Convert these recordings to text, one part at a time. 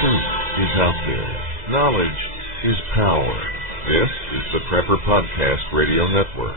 truth is out there. Knowledge is power. This is the Prepper Podcast Radio Network.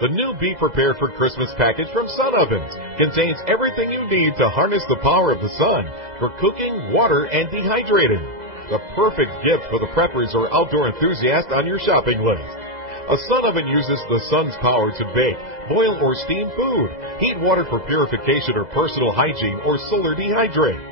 The new Be Prepared for Christmas package from Sun Ovens contains everything you need to harness the power of the sun for cooking, water, and dehydrating. The perfect gift for the preppers or outdoor enthusiast on your shopping list. A sun oven uses the sun's power to bake, boil, or steam food, heat water for purification or personal hygiene, or solar dehydrate.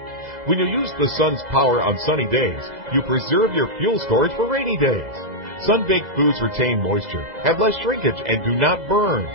When you use the sun's power on sunny days, you preserve your fuel storage for rainy days. Sun-baked foods retain moisture, have less shrinkage, and do not burn.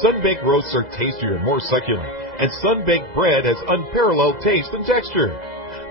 Sun-baked roasts are tastier and more succulent, and sun-baked bread has unparalleled taste and texture.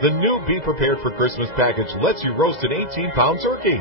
The new Be Prepared for Christmas package lets you roast an 18-pound turkey.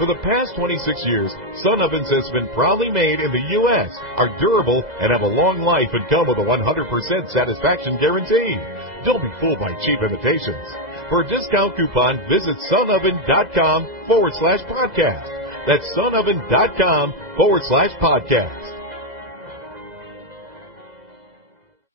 For the past 26 years, Sun Ovens has been proudly made in the U.S., are durable, and have a long life and come with a 100% satisfaction guarantee. Don't be fooled by cheap imitations. For a discount coupon, visit sunoven.com/podcast. That's sunoven.com/podcast.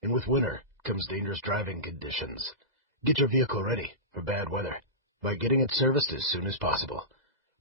And with winter comes dangerous driving conditions. Get your vehicle ready for bad weather by getting it serviced as soon as possible.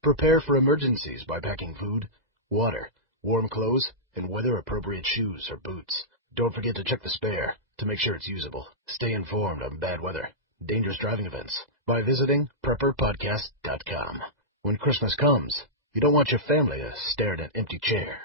Prepare for emergencies by packing food, water, warm clothes, and weather-appropriate shoes or boots. Don't forget to check the spare to make sure it's usable. Stay informed on bad weather, dangerous driving events by visiting prepperpodcast.com. When Christmas comes, you don't want your family to stare at an empty chair.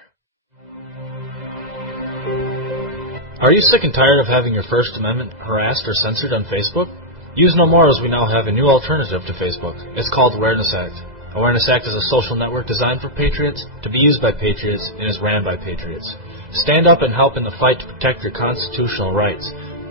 Are you sick and tired of having your First Amendment harassed or censored on Facebook? Use no more, as we now have a new alternative to Facebook. It's called Awareness Act. Awareness Act is a social network designed for patriots, to be used by patriots, and is ran by patriots. Stand up and help in the fight to protect your constitutional rights.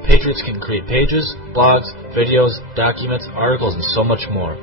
Patriots can create pages, blogs, videos, documents, articles, and so much more.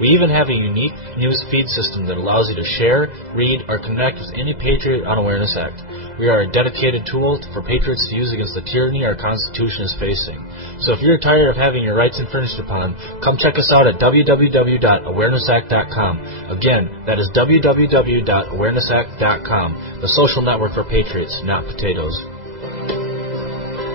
We even have a unique news feed system that allows you to share, read, or connect with any patriot on Awareness Act. We are a dedicated tool for patriots to use against the tyranny our Constitution is facing. So if you're tired of having your rights infringed upon, come check us out at www.awarenessact.com. Again, that is www.awarenessact.com, the social network for patriots, not potatoes.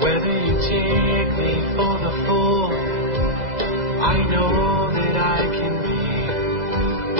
Whether you take me for the fool, I know that I can be.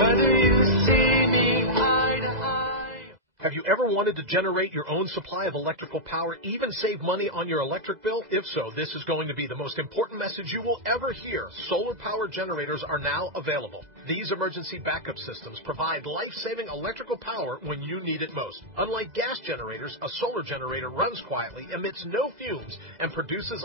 Whether you see me eye to eye. Have you ever wanted to generate your own supply of electrical power, even save money on your electric bill? If so, this is going to be the most important message you will ever hear. Solar power generators are now available. These emergency backup systems provide life-saving electrical power when you need it most. Unlike gas generators, a solar generator runs quietly, emits no fumes, and produces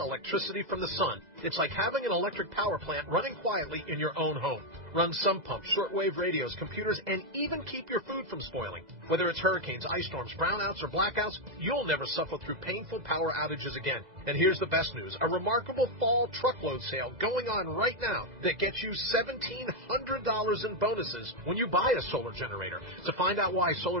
electricity from the sun. It's like having an electric power plant running quietly in your own home. Run sump pumps, shortwave radios, computers, and even keep your food from spoiling. Whether it's hurricanes, ice storms, brownouts, or blackouts, you'll never suffer through painful power outages again. And here's the best news. A remarkable fall truckload sale going on right now that gets you $1,700 in bonuses when you buy a solar generator. To find out why solar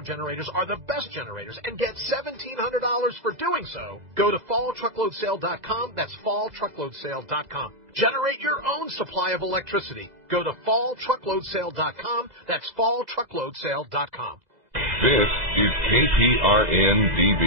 generators are the best generators and get $1,700 for doing so, go to falltruckloadsale.com. That's falltruckloadsale.com. Generate your own supply of electricity. Go to falltruckloadsale.com. That's falltruckloadsale.com. This is KPRN-DB,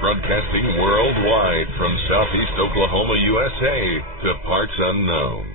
broadcasting worldwide from Southeast Oklahoma, USA, to parts unknown.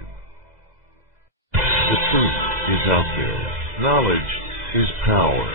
The truth is out there. Knowledge is power.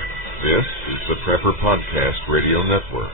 This is the Prepper Podcast Radio Network.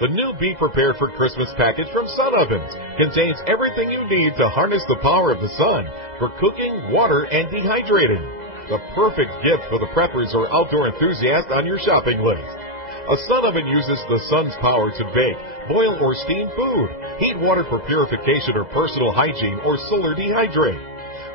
The new Be Prepared for Christmas package from Sun Ovens contains everything you need to harness the power of the sun for cooking, water, and dehydrating. The perfect gift for the preppers or outdoor enthusiast on your shopping list. A sun oven uses the sun's power to bake, boil, or steam food, heat water for purification or personal hygiene, or solar dehydrate.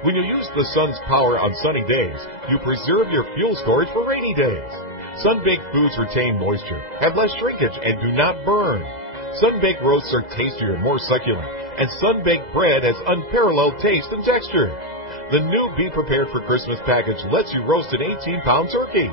When you use the sun's power on sunny days, you preserve your fuel storage for rainy days. Sun-baked foods retain moisture, have less shrinkage, and do not burn. Sun-baked roasts are tastier and more succulent, and sun-baked bread has unparalleled taste and texture. The new Be Prepared for Christmas package lets you roast an 18-pound turkey.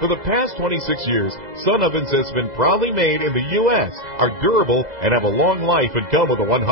For the past 26 years, Sun Ovens has been proudly made in the U.S., are durable, and have a long life and come with a 100%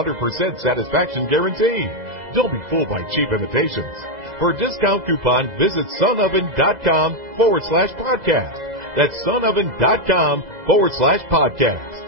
satisfaction guarantee. Don't be fooled by cheap imitations. For a discount coupon, visit sunoven.com/podcast. That's sunoven.com/podcast.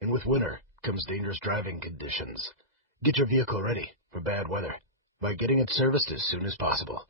And with winter comes dangerous driving conditions. Get your vehicle ready for bad weather by getting it serviced as soon as possible.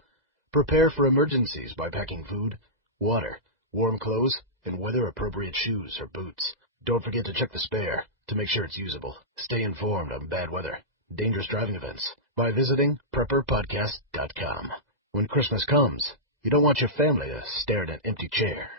Prepare for emergencies by packing food, water, warm clothes, and weather-appropriate shoes or boots. Don't forget to check the spare to make sure it's usable. Stay informed on bad weather, dangerous driving events by visiting prepperpodcast.com. When Christmas comes, you don't want your family to stare at an empty chair.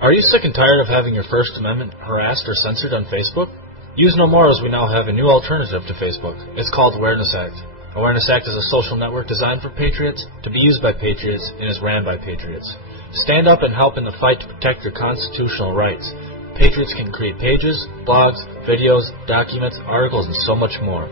Are you sick and tired of having your First Amendment harassed or censored on Facebook? Use no more, as we now have a new alternative to Facebook. It's called Awareness Act. Awareness Act is a social network designed for patriots, to be used by patriots, and is ran by patriots. Stand up and help in the fight to protect your constitutional rights. Patriots can create pages, blogs, videos, documents, articles, and so much more.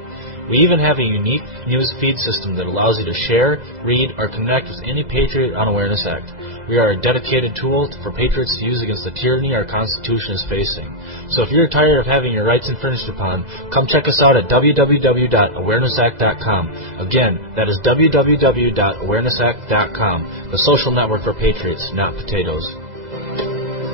We even have a unique news feed system that allows you to share, read, or connect with any patriot on Awareness Act. We are a dedicated tool for patriots to use against the tyranny our Constitution is facing. So if you're tired of having your rights infringed upon, come check us out at www.awarenessact.com. Again, that is www.awarenessact.com, the social network for patriots, not potatoes.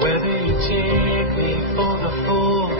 Whether you take me for the fool,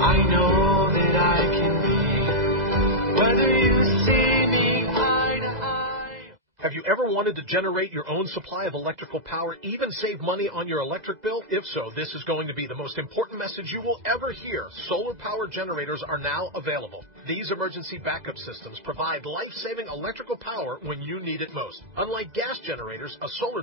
I know that I can be. Whether you see me eye to eye. Have you ever wanted to generate your own supply of electrical power, even save money on your electric bill? If so, this is going to be the most important message you will ever hear. Solar power generators are now available. These emergency backup systems provide life-saving electrical power when you need it most. Unlike gas generators, a solar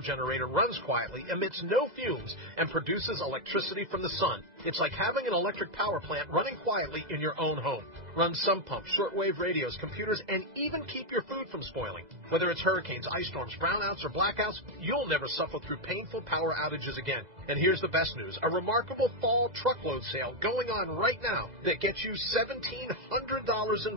generator runs quietly, emits no fumes, and produces electricity from the sun. It's like having an electric power plant running quietly in your own home. Run sump pumps, shortwave radios, computers, and even keep your food from spoiling. Whether it's hurricanes, ice storms, brownouts, or blackouts, you'll never suffer through painful power outages again. And here's the best news, a remarkable fall truckload sale going on right now that gets you $1,700 in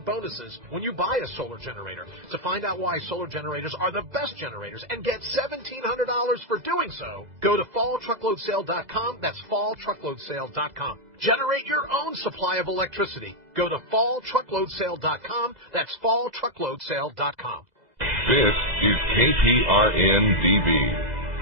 bonuses when you buy a solar generator. To find out why solar generators are the best generators and get $1,700 for doing so, go to falltruckloadsale.com. That's falltruckloadsale.com. Generate your own supply of electricity. Go to falltruckloadsale.com. That's falltruckloadsale.com. This is KPRN-DB,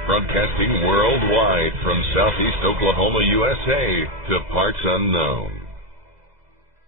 broadcasting worldwide from Southeast Oklahoma, USA to parts unknown.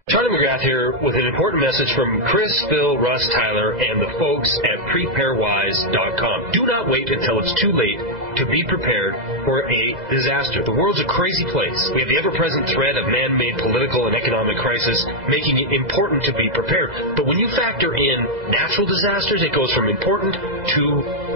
Charlie McGrath here with an important message from Chris, Phil, Russ, Tyler, and the folks at PrepareWise.com. Do not wait until it's too late to be prepared for a disaster. The world's a crazy place. We have the ever-present threat of man-made political and economic crisis, making it important to be prepared. But when you factor in natural disasters, it goes from important to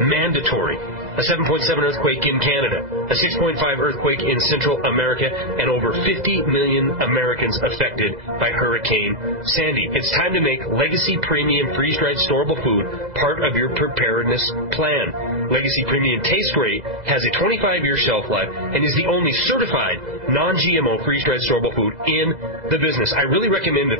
mandatory. A 7.7 earthquake in Canada, a 6.5 earthquake in Central America, and over 50 million Americans affected by Hurricane Sandy. It's time to make Legacy Premium freeze-dried storable food part of your preparedness plan. Legacy Premium tastes great, has a 25-year shelf life, and is the only certified non-GMO freeze-dried storable food in the business. I really recommend the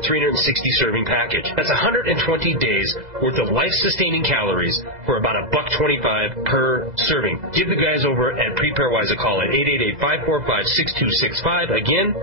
360-serving package. That's 120 days worth of life-sustaining calories for about $1.25 per serving. Give the guys over at PrepareWise a call at 888-545-6265. Again,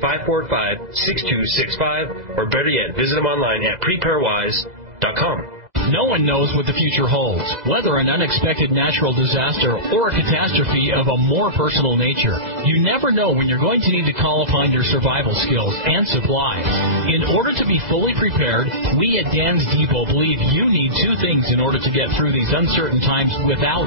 888-545-6265. Or better yet, visit them online at PrepareWise.com. No one knows what the future holds, whether an unexpected natural disaster or a catastrophe of a more personal nature. You never know when you're going to need to call upon your survival skills and supplies. In order to be fully prepared, we at Dan's Depot believe you need two things in order to get through these uncertain times without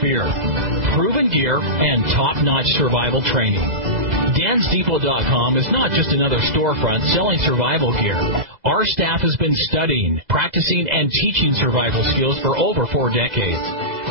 fear: proven gear and top-notch survival training. DansDepot.com is not just another storefront selling survival gear. Our staff has been studying, practicing, and teaching survival skills for over 4 decades.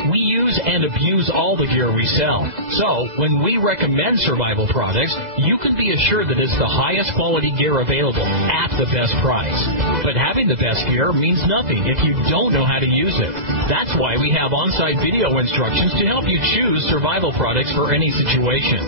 We use and abuse all the gear we sell. So, when we recommend survival products, you can be assured that it's the highest quality gear available at the best price. But having the best gear means nothing if you don't know how to use it. That's why we have on-site video instructions to help you choose survival products for any situation.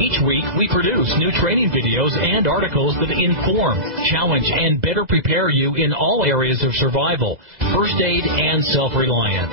Each week, we produce new training videos and articles that inform, challenge, and better prepare you in all areas of survival, first aid, and self-reliance.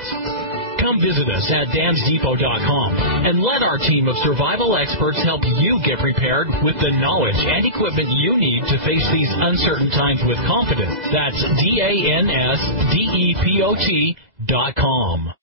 Come visit us at damsdepot.com and let our team of survival experts help you get prepared with the knowledge and equipment you need to face these uncertain times with confidence. That's DANSDEPOT.com.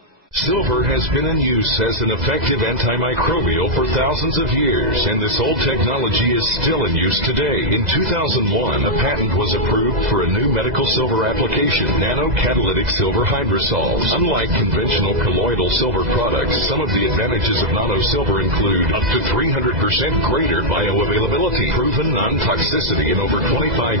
Silver has been in use as an effective antimicrobial for thousands of years, and this old technology is still in use today. In 2001, a patent was approved for a new medical silver application, nanocatalytic silver hydrosols. Unlike conventional colloidal silver products, some of the advantages of nano silver include up to 300% greater bioavailability, proven non-toxicity in over 25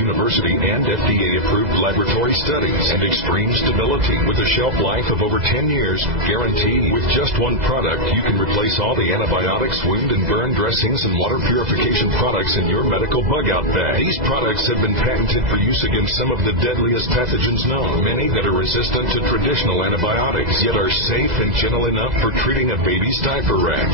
university and FDA-approved laboratory studies, and extreme stability with a shelf life of over 10 years. Guaranteed. With just one product, you can replace all the antibiotics, wound and burn dressings, and water purification products in your medical bug-out bag. These products have been patented for use against some of the deadliest pathogens known, many that are resistant to traditional antibiotics, yet are safe and gentle enough for treating a baby's diaper rash.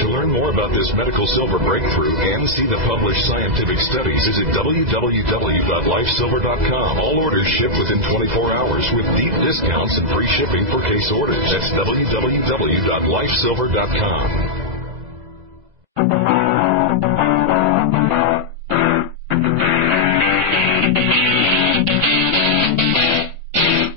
To learn more about this medical silver breakthrough and see the published scientific studies, visit www.lifesilver.com. All orders ship within 24 hours with deep discounts and free shipping for case orders. That's www.lifesilver.com.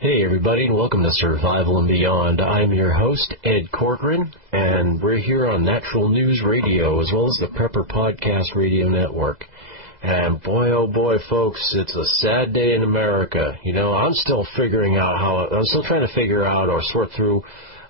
Hey everybody, and welcome to Survival and Beyond. I'm your host, Ed Corcoran, and we're here on Natural News Radio as well as the Prepper Podcast Radio Network. And boy, oh boy, folks, it's a sad day in America. You know, I'm still trying to figure out or sort through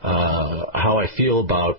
how I feel about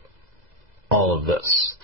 all of this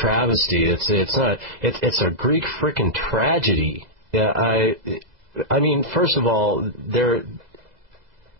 travesty. It's a Greek frickin' tragedy. Yeah, I mean, first of all,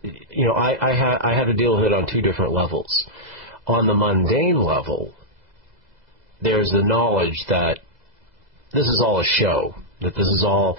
I had to deal with it on two different levels. On the mundane level, there's the knowledge that this is all a show, that this is all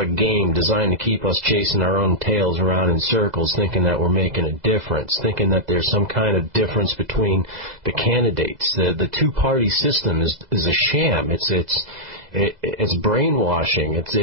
a game designed to keep us chasing our own tails around in circles, thinking that we're making a difference, thinking that there's some kind of difference between the candidates. The two-party system is a sham. It's brainwashing. It's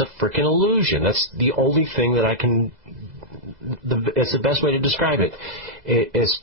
a freaking illusion. That's the only thing that it's the best way to describe it. It's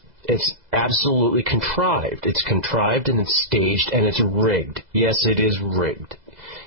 absolutely contrived. It's contrived and it's staged and it's rigged. Yes, it is rigged.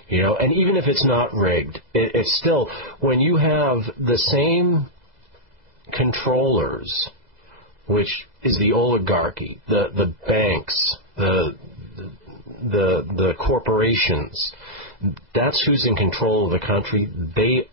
You know, and even if it's not rigged, it's still, when you have the same controllers, which is the oligarchy, the banks, the corporations, that's who's in control of the country.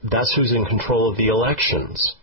That's who's in control of the elections.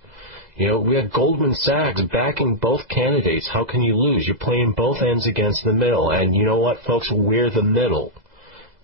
You know, we had Goldman Sachs backing both candidates. How can you lose? You're playing both ends against the middle. And you know what, folks? We're the middle.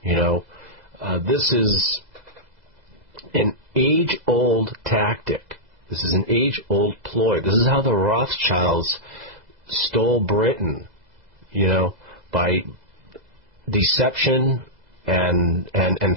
You know, this is an age-old tactic. This is an age-old ploy. This is how the Rothschilds stole Britain, you know, by deception and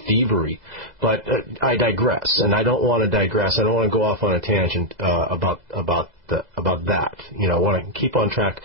thievery. But I digress, and I don't want to digress. I don't want to go off on a tangent about that. You know, I want to keep on track.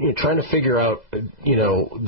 You know, trying to figure out, you know,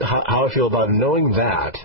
how I feel about knowing that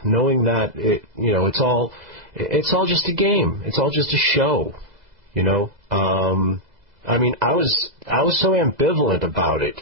it, you know, it's all just a game. It's all just a show. You know, I mean, I was so ambivalent about it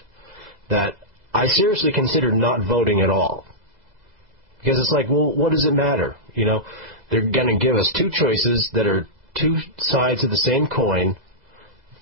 that I seriously considered not voting at all. Because it's like, well, what does it matter? You know, they're going to give us two choices that are two sides of the same coin,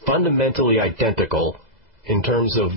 fundamentally identical in terms of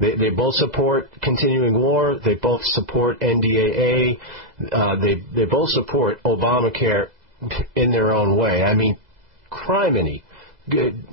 they both support continuing war. They both support NDAA. They both support Obamacare in their own way. I mean, criminy.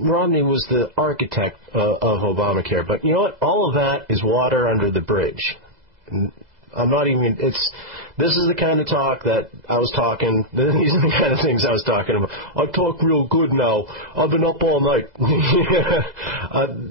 Romney was the architect of Obamacare, but you know what? All of that is water under the bridge. I'm not even. This is the kind of talk that I was talking. These are the kind of things I was talking about. I talk real good now. I've been up all night.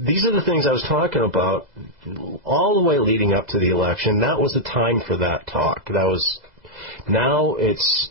These are the things I was talking about all the way leading up to the election. That was the time for that talk. Now it's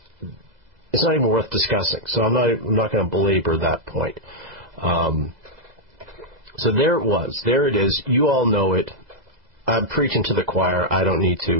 not even worth discussing. So I'm not going to belabor that point. So there it was. There it is. You all know it. I'm preaching to the choir. I don't need to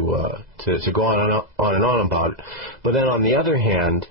go on and on about it. But then on the other hand,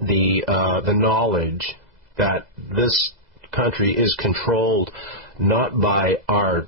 the knowledge that this country is controlled not by our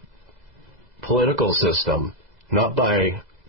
political system, not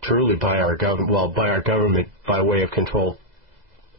truly by our government, by our government by way of control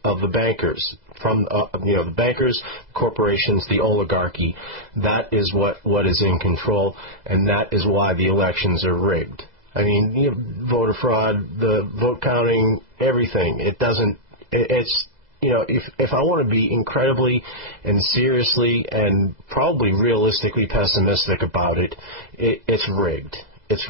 of the bankers, from the bankers, corporations, the oligarchy. That is what is in control, and that is why the elections are rigged. I mean, voter fraud, the vote counting, everything. It's if I want to be incredibly and seriously and probably realistically pessimistic about it, it's rigged. It's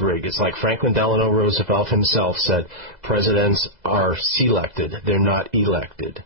rigged. It's like Franklin Delano Roosevelt himself said, presidents are selected, they're not elected.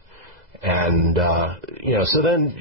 And, so then,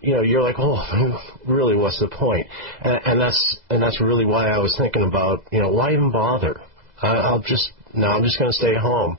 you're like, oh, really, what's the point? And that's really why I was thinking about, why even bother? I'm just going to stay home.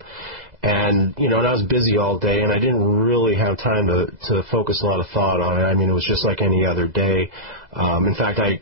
And, and I was busy all day, and I didn't really have time to focus a lot of thought on it. I mean, it was just like any other day. In fact, I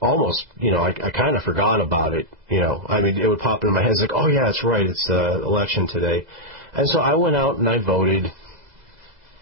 almost, I kind of forgot about it. I mean, it would pop in my head. It's like, oh, yeah, that's right. It's the election today. And so I went out and I voted.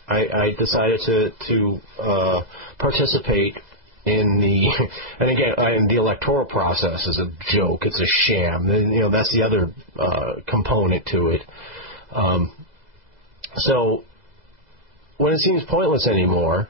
I decided to participate in and again, the electoral process is a joke. It's a sham. That's the other component to it. So when it seems pointless anymore,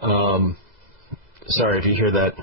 sorry if you hear that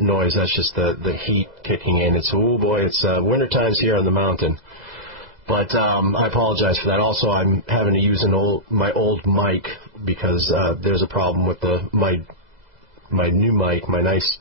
noise. That's just the heat kicking in. It's winter times here on the mountain. But I apologize for that. Also, I'm having to use my old mic because there's a problem with my new mic, my nice,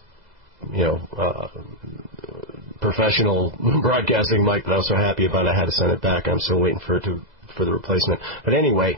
professional broadcasting mic that I was so happy about. I had to send it back. I'm still waiting for the replacement. But anyway,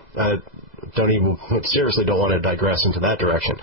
seriously don't want to digress into that direction.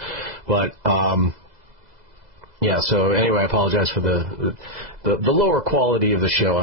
But so anyway, I apologize for the lower quality of the show.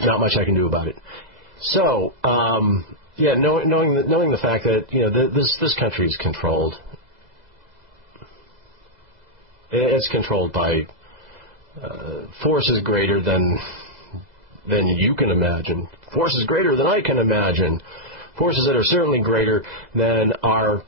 Not much I can do about it. So, knowing the fact that this country is controlled. It's controlled by forces greater than you can imagine. Forces greater than I can imagine. Forces that are certainly greater than our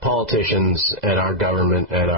politicians and our government and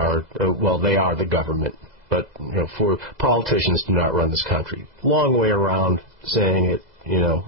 they are the government. But for politicians do not run this country. Long way around saying it.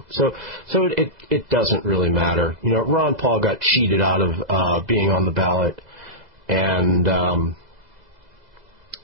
So it doesn't really matter. Ron Paul got cheated out of being on the ballot, and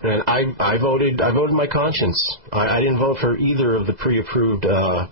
I voted my conscience. I didn't vote for either of the pre-approved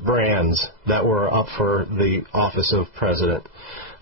brands that were up for the office of president.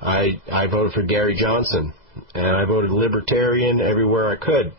I voted for Gary Johnson, and I voted libertarian everywhere I could.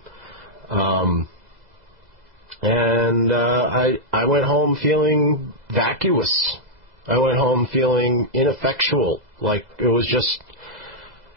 And I went home feeling vacuous. I went home feeling ineffectual, like it was just,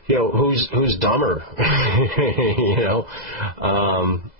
who's dumber?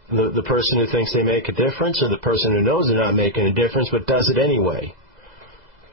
The person who thinks they make a difference, or the person who knows they're not making a difference but does it anyway.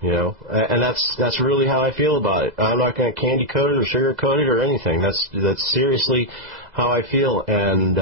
And that's really how I feel about it. I'm not going to candy coat it or sugar coat it or anything. That's seriously how I feel. And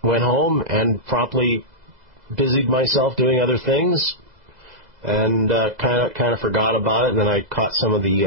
went home and promptly busied myself doing other things, and kind of forgot about it. And then I caught some of the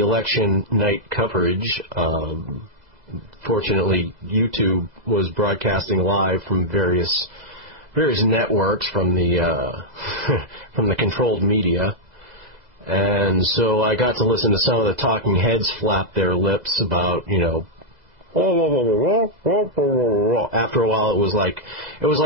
election night coverage. Fortunately, YouTube was broadcasting live from various networks from the from the controlled media, and so I got to listen to some of the talking heads flap their lips about After a while, it was like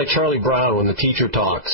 Charlie Brown when the teacher talks,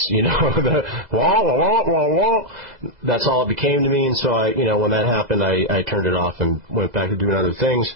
That's all it became to me, and so when that happened, I turned it off and went back to doing other things.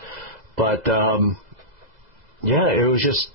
But it was just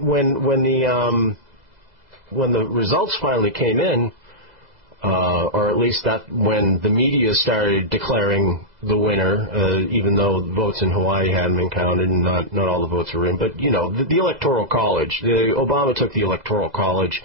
when the results finally came in, or at least when the media started declaring the winner, even though the votes in Hawaii hadn't been counted and not all the votes were in. But, the Electoral College, Obama took the Electoral College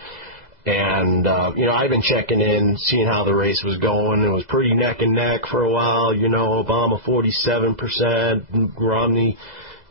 And, I've been checking in, seeing how the race was going. It was pretty neck and neck for a while. Obama 47%, Romney,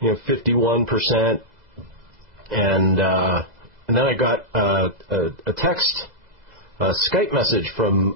51%. And then I got a text, a Skype message from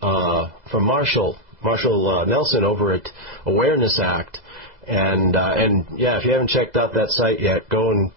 Marshall Nelson over at Awareness Act. And if you haven't checked out that site yet, go and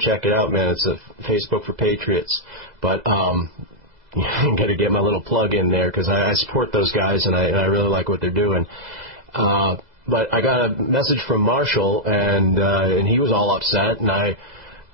check it out, man. It's a Facebook for Patriots. But I'm going to get my little plug in there because I support those guys and I really like what they're doing. But I got a message from Marshall, and he was all upset, and I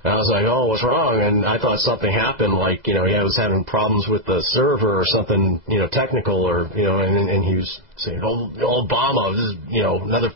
was like, oh, what's wrong? And I thought something happened, like, he was having problems with the server or something, technical, or, and he was saying, oh, Obama, this is, another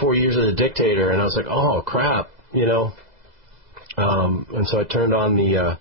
4 years of the dictator. And I was like, oh, crap, and so I turned on the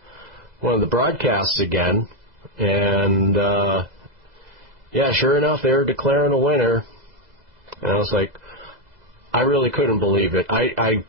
one of the broadcasts again, and sure enough, they were declaring a winner. And I was like, I really couldn't believe it. I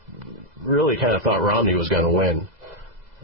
really kind of thought Romney was going to win,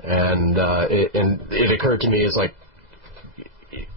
and it occurred to me, it's like,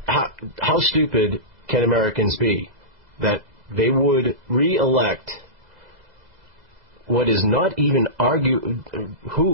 how stupid can Americans be that they would re-elect what is not even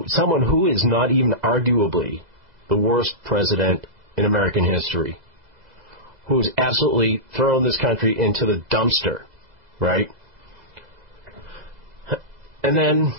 someone who is not even arguably the worst president in American history, who's absolutely thrown this country into the dumpster, right? And then,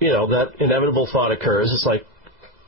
that inevitable thought occurs. It's like,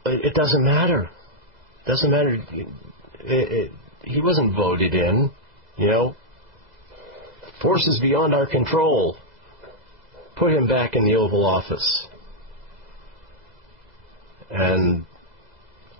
it doesn't matter. It doesn't matter. He wasn't voted in, Forces beyond our control put him back in the Oval Office. And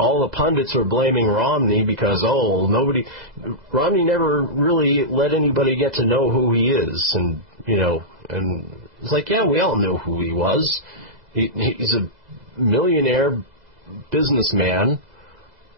all the pundits were blaming Romney because, Romney never really let anybody get to know who he is. And, and it's like, yeah, we all know who he was. He's a millionaire businessman,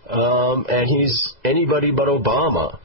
and he's anybody but Obama.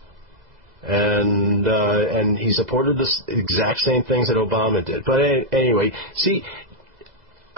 And he supported the exact same things that Obama did. But anyway, see,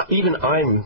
even I'm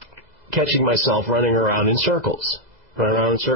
catching myself running around in circles. Arguing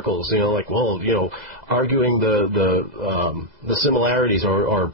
the similarities or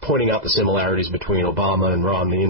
pointing out the similarities between Obama and Romney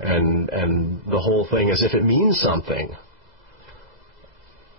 and the whole thing as if it means something.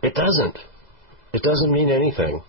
It doesn't. It doesn't mean anything.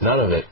None of it.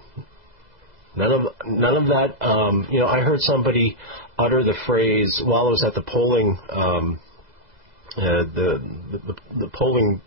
None of that. I heard somebody utter the phrase while I was at the polling, the polling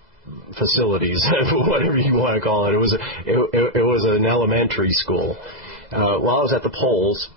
facilities, whatever you want to call it. It was an elementary school. While I was at the polls,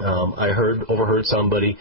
I overheard somebody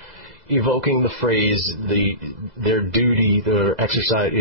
evoking the phrase their duty, their exercise,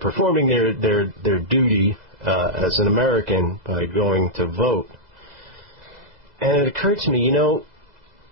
performing their duty as an American by going to vote. And it occurred to me,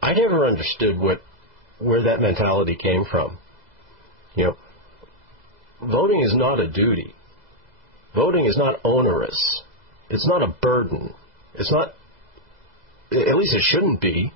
I never understood where that mentality came from. Voting is not a duty. Voting is not onerous. It's not a burden. It's not, at least it shouldn't be.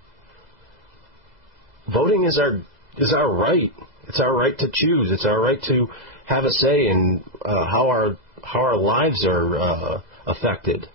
Voting is our right. It's our right to choose. It's our right to have a say in how our lives are affected.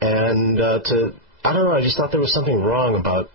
And I don't know, I just thought there was something wrong about,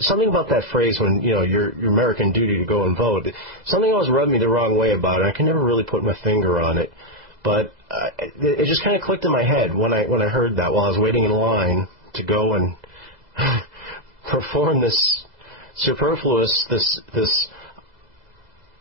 something about that phrase when, your American duty to go and vote. Something always rubbed me the wrong way about it. I can never really put my finger on it. But it just kind of clicked in my head when I heard that while I was waiting in line to go and perform this superfluous, this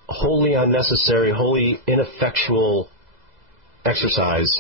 wholly unnecessary, wholly ineffectual exercise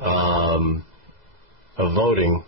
of voting.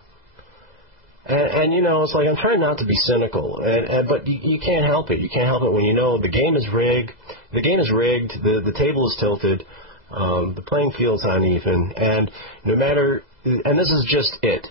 And it's like, I'm trying not to be cynical, but you can't help it. You can't help it when the game is rigged. The game is rigged. The table is tilted. The playing field's uneven. And no matter, and this is just it.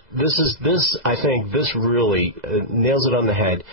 I think this really nails it on the head.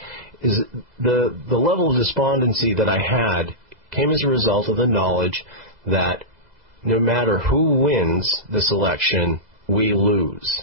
Is the level of despondency that I had came as a result of the knowledge that no matter who wins this election, we lose.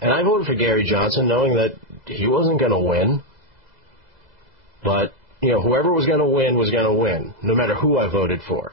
And I voted for Gary Johnson knowing that he wasn't going to win. But, whoever was going to win, no matter who I voted for.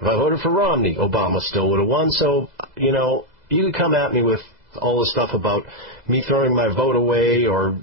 If I voted for Romney, Obama still would have won. So, you could come at me with all the stuff about me throwing my vote away or,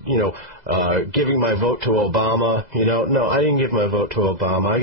giving my vote to Obama. No, I didn't give my vote to Obama.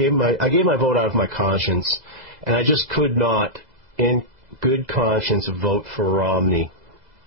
I gave my vote out of my conscience, and I just could not, in good conscience, vote for Romney.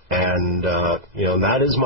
And that is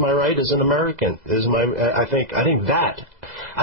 my right as an American. I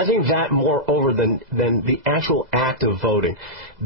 think that moreover than the actual act of voting,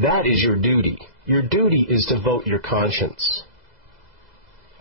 that is your duty. Your duty is to vote your conscience.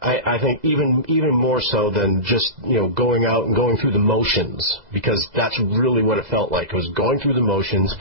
I think even more so than just going out and going through the motions, because that's really what it felt like. It was going through the motions.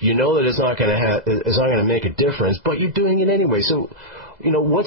You know that it's not going to make a difference, but you're doing it anyway. So, what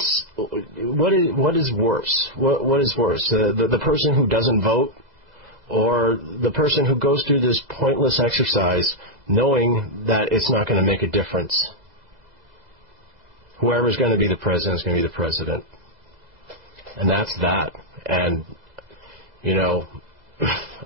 is worse? What is worse? The person who doesn't vote, or the person who goes through this pointless exercise knowing that it's not going to make a difference? Whoever's going to be the president is going to be the president. And that's that. And,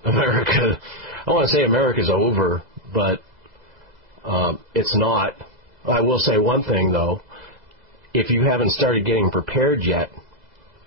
America, I want to say America's over, but it's not. I will say one thing, though. If you haven't started getting prepared yet,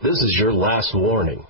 this is your last warning.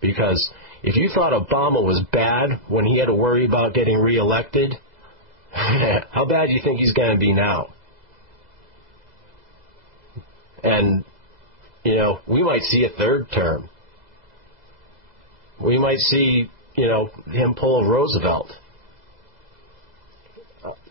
Because if you thought Obama was bad when he had to worry about getting reelected, how bad do you think he's going to be now? And, we might see a third term. We might see, him pull a Roosevelt.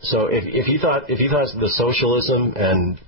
So if you thought the socialism and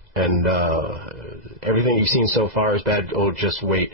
everything you've seen so far is bad, just wait.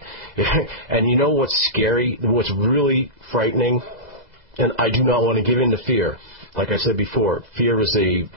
And you know what's scary? What's really frightening? And I do not want to give in to fear. Like I said before, fear is a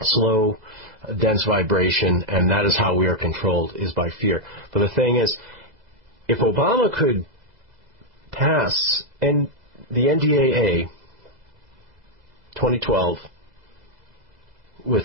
slow, dense vibration, and that is how we are controlled, is by fear. But the thing is, if Obama could pass and the NDAA 2012 with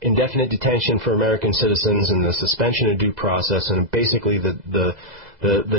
indefinite detention for American citizens and the suspension of due process and basically the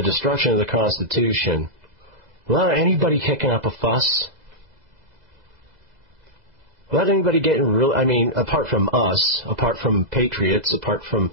destruction of the Constitution, without anybody kicking up a fuss, without anybody getting real, apart from us, apart from patriots, apart from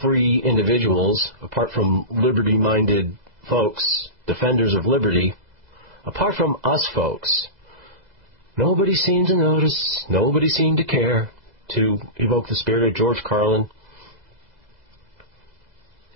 free individuals, apart from liberty-minded folks, defenders of liberty, apart from us folks, nobody seemed to notice, nobody seemed to care, to evoke the spirit of George Carlin.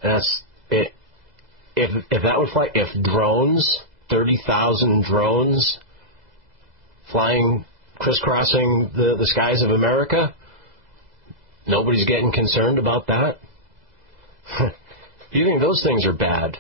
That's it. If that would fly, if drones, 30,000 drones flying, crisscrossing the skies of America, nobody's getting concerned about that. You think those things are bad?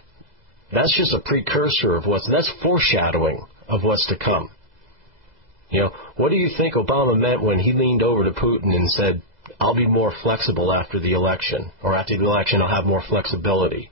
That's just a precursor of that's foreshadowing of what's to come. What do you think Obama meant when he leaned over to Putin and said, I'll be more flexible after the election, or after the election I'll have more flexibility?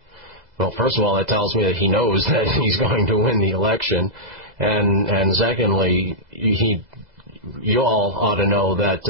Well, first of all, that tells me that he knows that he's going to win the election, and secondly, you all ought to know that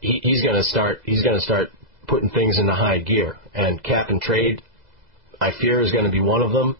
he's going to start putting things into high gear, and cap and trade, I fear, is going to be one of them.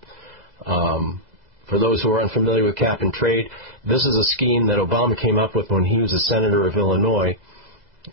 For those who are unfamiliar with cap and trade, this is a scheme that Obama came up with when he was a senator of Illinois,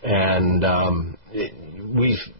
and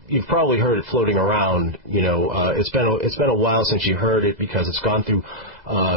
you've probably heard it floating around. It's been a while since you heard it because it's gone through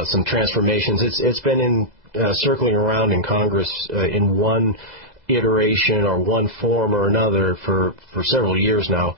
some transformations. It's been circling around in Congress in one iteration or one form or another for several years now,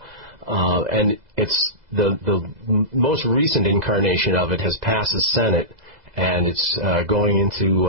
and it's the most recent incarnation of it has passed the Senate, and it's going into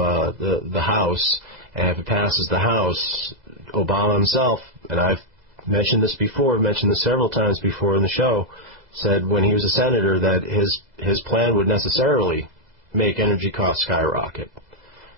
the House. And if it passes the House, Obama himself, and I've mentioned this before, mentioned this several times before in the show, said when he was a senator that his plan would necessarily make energy costs skyrocket.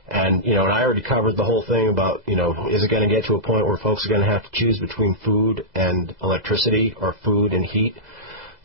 And, and I already covered the whole thing about, is it going to get to a point where folks are going to have to choose between food and electricity or food and heat?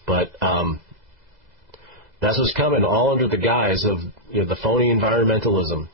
But that's what's coming, all under the guise of the phony environmentalism.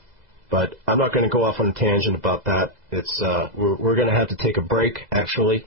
But I'm not going to go off on a tangent about that. It's we're going to have to take a break, actually.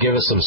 Give out some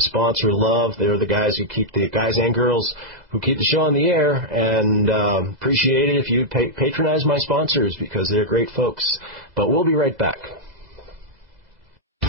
sponsor love. They're the guys and girls who keep the show on the air, and appreciate it if you patronize my sponsors because they're great folks. But we'll be right back.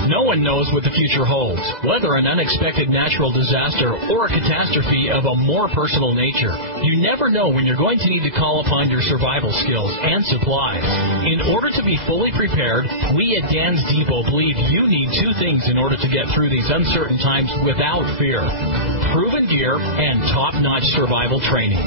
No one knows what the future holds, whether an unexpected natural disaster or a catastrophe of a more personal nature. You never know when you're going to need to call upon your survival skills and supplies. In order to be fully prepared, we at Dan's Depot believe you need two things in order to get through these uncertain times without fear: proven gear and top-notch survival training.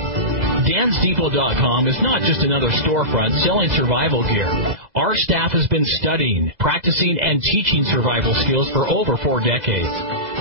DansDepot.com is not just another storefront selling survival gear. Our staff has been studying, practicing, and teaching survival skills for over 4 decades.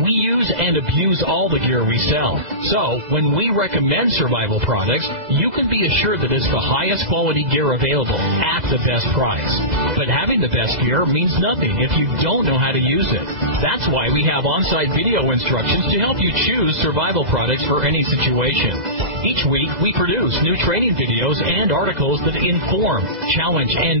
We use and abuse all the gear we sell. So, when we recommend survival products, you can be assured that it's the highest quality gear available at the best price. But having the best gear means nothing if you don't know how to use it. That's why we have on-site video instructions to help you choose survival products for any situation. Each week, we produce new training videos and articles that inform, challenge, and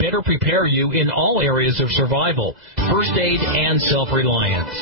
better prepare you in all areas of survival, first aid, and self-reliance.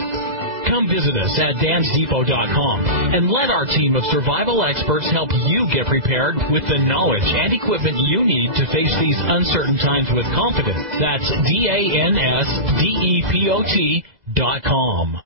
Come visit us at dansdepot.com and let our team of survival experts help you get prepared with the knowledge and equipment you need to face these uncertain times with confidence. That's DANSDEPOT.com.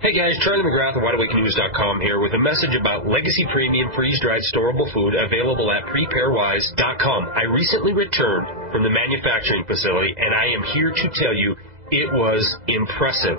Hey guys, Charlie McGrath of WideAwakeNews.com here with a message about Legacy Premium Freeze-Dried Storable Food available at PrepareWise.com. I recently returned from the manufacturing facility, and I am here to tell you it was impressive.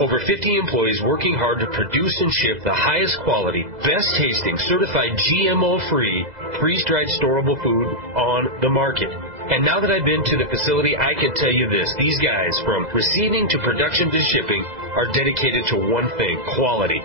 Over 50 employees working hard to produce and ship the highest quality, best tasting, certified GMO-free, freeze-dried storable food on the market. And now that I've been to the facility, I can tell you this. These guys, from receiving to production to shipping, are dedicated to one thing: quality.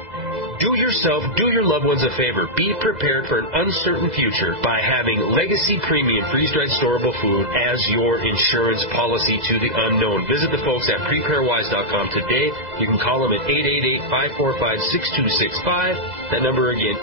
Do yourself, do your loved ones a favor. Be prepared for an uncertain future by having Legacy Premium Freeze-Dried Storable Food as your insurance policy to the unknown. Visit the folks at PrepareWise.com today. You can call them at 888-545-6265. That number again,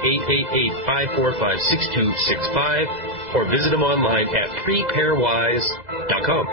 888-545-6265. Or visit them online at PrepareWise.com.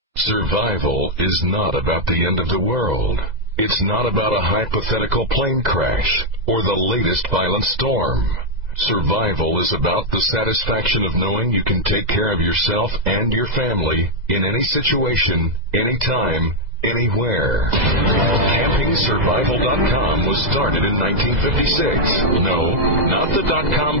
Survival is not about the end of the world. It's not about a hypothetical plane crash or the latest violent storm. Survival is about the satisfaction of knowing you can take care of yourself and your family in any situation, anytime, anywhere. CampingSurvival.com was started in 1956. No, not the .com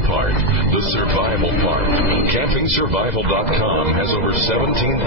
part, the survival part. CampingSurvival.com has over 17,000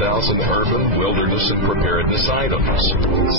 urban, wilderness, and preparedness items.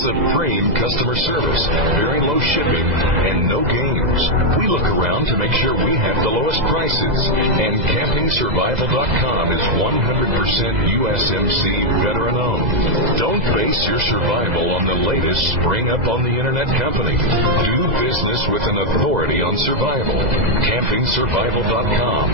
Supreme customer service, very low shipping, and no games. We look around to make sure we have the lowest prices, and CampingSurvival.com is 100% USMC veteran-owned. Don't base your survival on the latest spring-up-on-the-internet company. Do business with an authority on survival. CampingSurvival.com.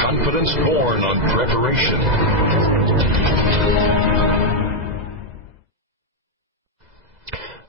Confidence born on preparation.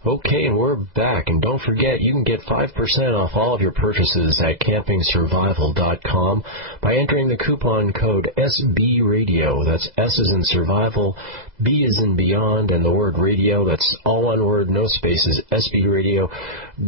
Okay, and we're back. And don't forget, you can get 5% off all of your purchases at CampingSurvival.com by entering the coupon code SBRadio. That's S as in survival, B as in beyond, and the word radio. That's all one word, no spaces, SB Radio.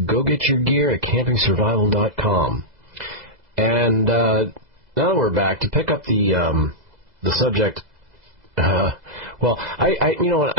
Go get your gear at CampingSurvival.com. And now that we're back, to pick up the subject. Well, I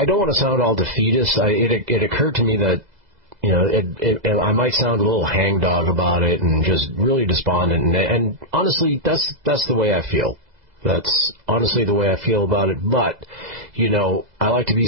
don't want to sound all defeatist. It occurred to me that, I might sound a little hangdog about it and just really despondent. And honestly, that's the way I feel. That's honestly the way I feel about it. But, I like to be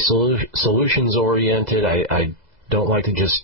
solutions oriented. I don't like to just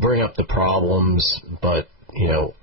bring up the problems, but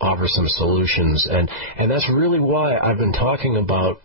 offer some solutions. And that's really why I've been talking about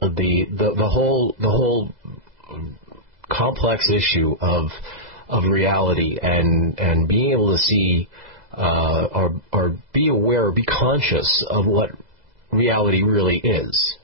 the whole complex issue of reality and being able to see or be aware or be conscious of what reality really is,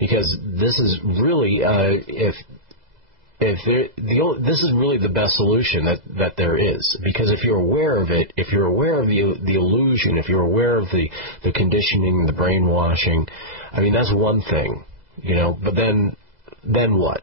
because this is really this is really the best solution that there is. Because if you're aware of it, if you're aware of the illusion, if you're aware of the conditioning, the brainwashing, I mean, that's one thing, but then what?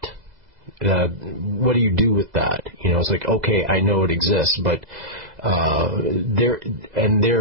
What do you do with that? It's like, okay, I know it exists, but there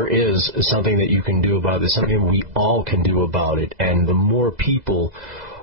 is something that you can do about it. There's something we all can do about it. And the more people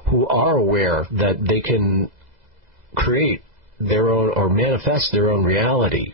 who are aware that they can create their own or manifest their own reality,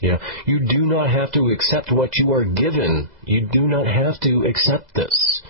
you do not have to accept what you are given. You do not have to accept this.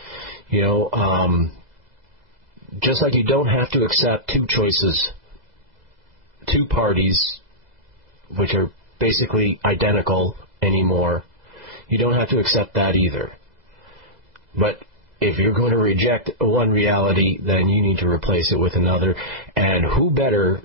Just like you don't have to accept two choices, two parties, which are basically identical anymore. You don't have to accept that either. But if you're going to reject one reality, then you need to replace it with another. And who better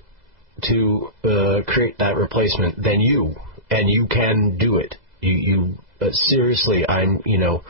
to create that replacement than you? And you can do it. You seriously, I'm not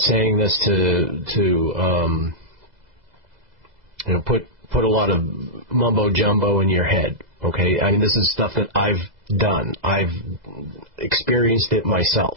saying this to put a lot of mumbo jumbo in your head. Okay, I mean, this is stuff that I've done. I've experienced it myself,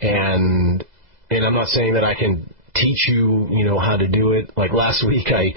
and I'm not saying that I can teach you, how to do it. Like last week, I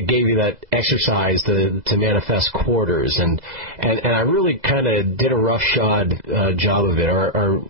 gave you that exercise to manifest quarters, and I really kind of did a roughshod job of it, or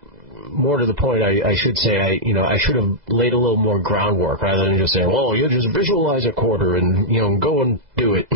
more to the point, I should say, I should have laid a little more groundwork rather than just saying, well, you just visualize a quarter and, go and do it.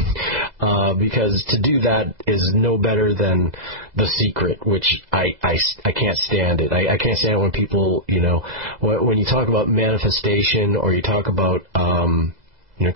Because to do that is no better than The Secret, which I can't stand it. I can't stand it when people, when you talk about manifestation or you talk about,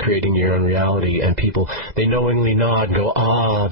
creating your own reality, and people, they knowingly nod and go,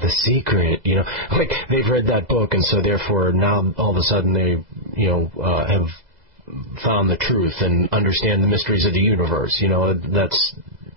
The Secret, like they've read that book, and so therefore now all of a sudden they, have found the truth and understand the mysteries of the universe. That's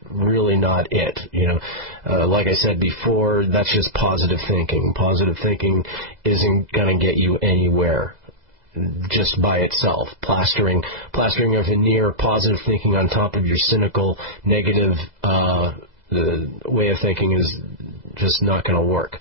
really not it. Like I said before, that's just positive thinking. Positive thinking isn't going to get you anywhere just by itself. Plastering a veneer of positive thinking on top of your cynical, negative way of thinking is just not going to work.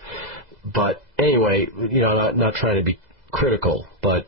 But anyway, not trying to be critical, but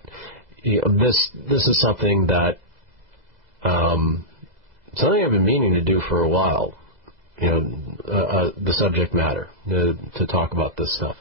this is something that something I've been meaning to do for a while. The subject matter to talk about this stuff,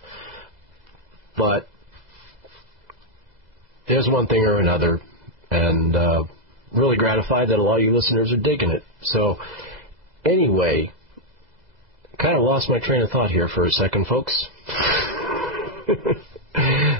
but there's one thing or another, and really gratified that a lot of you listeners are digging it. So anyway, kind of lost my train of thought here for a second, folks.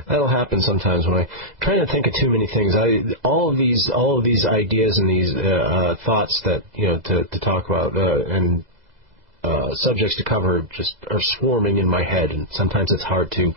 That'll happen sometimes when I try to think of too many things. All of these ideas and these thoughts that to talk about and subjects to cover just are swarming in my head, and sometimes it's hard to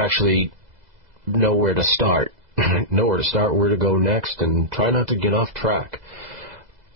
actually know where to start, where to go next, and try not to get off track.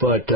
But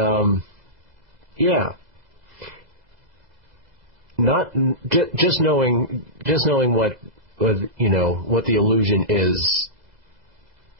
not just knowing what the illusion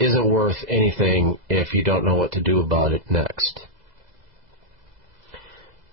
isn't worth anything if you don't know what to do about it next.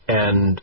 And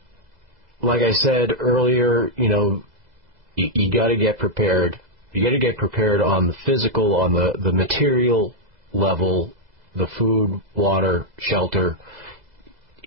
like I said earlier, you got to get prepared. You got to get prepared on the physical, on the material level, the food, water, shelter,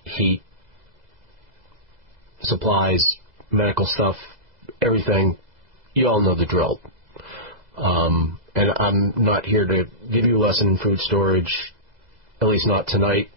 heat, supplies, medical stuff, everything. You all know the drill. And I'm not here to give you a lesson in food storage, at least not tonight.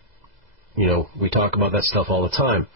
We talk about that stuff all the time.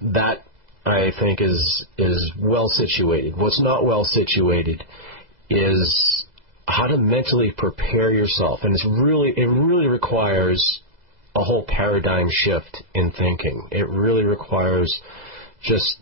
That, I think, is well situated. What's not well situated is how to mentally prepare yourself. And it really requires a whole paradigm shift in thinking. It really requires just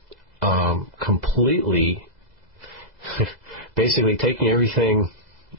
completely, basically taking everything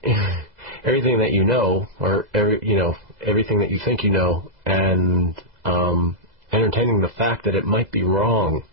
that you know, or everything that you think you know, and entertaining the fact that it might be wrong.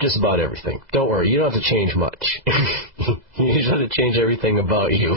Just about everything. Don't worry, you don't have to change much. You just have to change everything about you.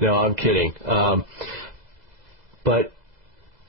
No, I'm kidding. But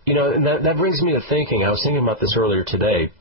and that brings me to thinking. I was thinking about this earlier today.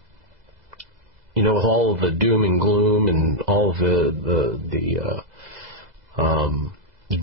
With all of the doom and gloom and all of the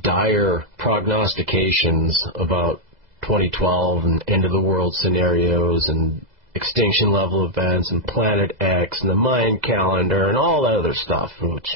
dire prognostications about 2012 and end of the world scenarios and extinction level events and Planet X and the Mayan calendar and all that other stuff, which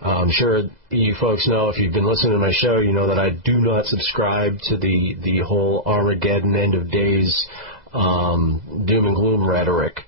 I'm sure you folks know. If you've been listening to my show, you know that I do not subscribe to the whole Armageddon, end of days, doom and gloom rhetoric.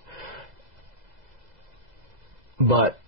But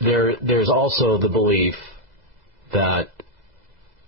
there's also the belief that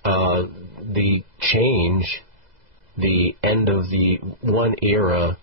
the change, the end of the one era,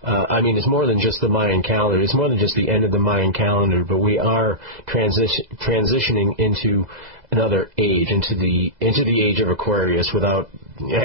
it's more than just the Mayan calendar. It's more than just the end of the Mayan calendar, but we are transitioning into another age, into the age of Aquarius. I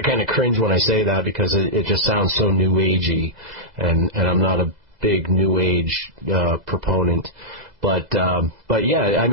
kind of cringe when I say that because it just sounds so New Agey, and I'm not a big New Age proponent. But yeah,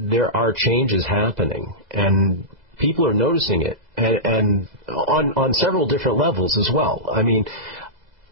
there are changes happening, and people are noticing it, and on several different levels as well.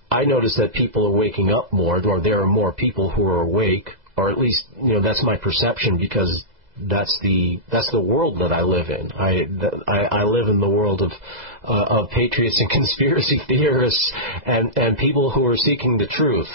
I notice that people are waking up more, or there are more people who are awake, or at least that's my perception, because that's the world that I live in. I live in the world of patriots and conspiracy theorists and people who are seeking the truth.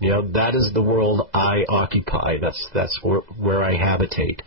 That is the world I occupy. That's where I habitate.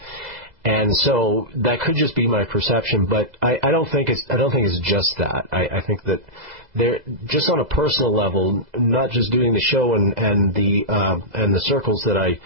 And so that could just be my perception, but I don't think it's just that. I think that they're just on a personal level, not just doing the show and the circles that I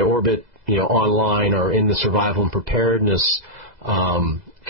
orbit, online or in the survival and preparedness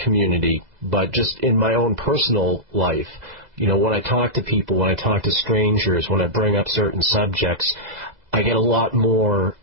community, but just in my own personal life. When I talk to people, when I talk to strangers, when I bring up certain subjects, I get a lot more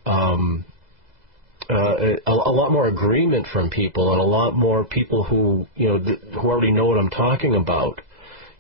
agreement from people, and a lot more people who who already know what I'm talking about.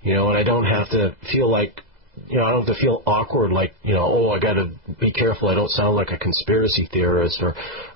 And I don't have to feel like, I don't have to feel awkward, like, I got to be careful I don't sound like a conspiracy theorist,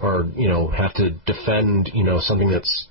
or have to defend, something that's,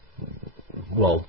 well,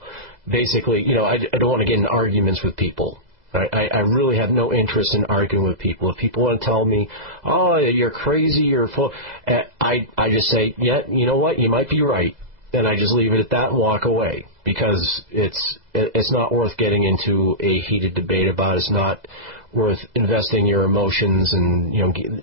basically, I don't want to get in arguments with people. I really have no interest in arguing with people. If people want to tell me, oh, you're crazy, you're full, I just say, yeah, you know what, you might be right. And I just leave it at that and walk away, because it's not worth getting into a heated debate about. It's not worth investing your emotions, and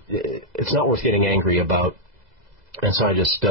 it's not worth getting angry about. And so I just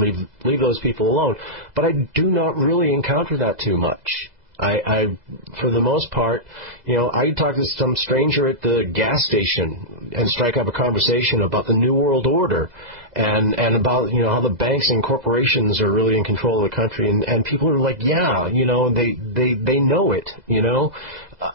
leave those people alone. But I do not really encounter that too much. I for the most part, I talk to some stranger at the gas station and strike up a conversation about the New World Order and about how the banks and corporations are really in control of the country, and people are like, yeah, they know it.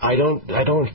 I don't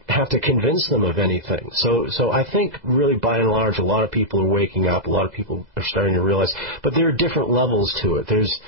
have to convince them of anything. So I think really by and large, a lot of people are waking up. A lot of people are starting to realize, but there are different levels to it. There's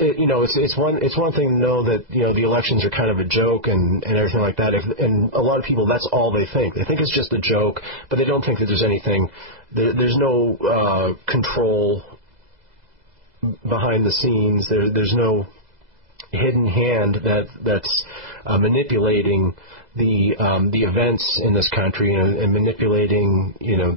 it's one thing to know that the elections are kind of a joke and everything like that. And a lot of people, that's all they think. They think it's just a joke, but they don't think that there's anything. There's no control behind the scenes. There's no hidden hand that's manipulating the events in this country and manipulating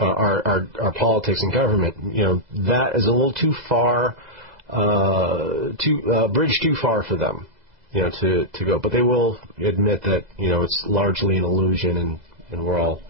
our politics and government. That is a little too far, bridge too far for them, to go. But they will admit that it's largely an illusion, and we're all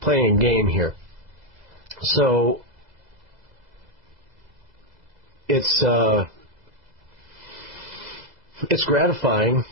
playing a game here. So it's gratifying.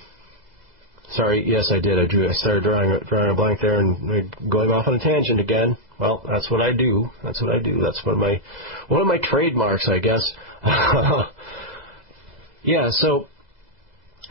Sorry, yes, I did. I started drawing a blank there and going off on a tangent again. Well, that's what I do. That's one of my trademarks, I guess. Yeah. So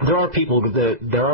there are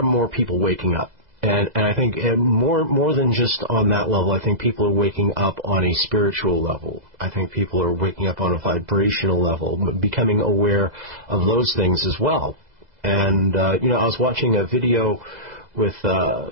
more people waking up, and I think more than just on that level. I think people are waking up on a spiritual level. I think people are waking up on a vibrational level, becoming aware of those things as well. And I was watching a video with a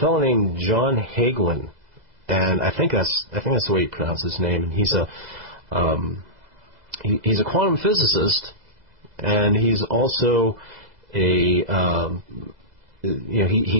fellow named John Hagelin, and I think that's the way you pronounce his name. And he's a quantum physicist, and he's also he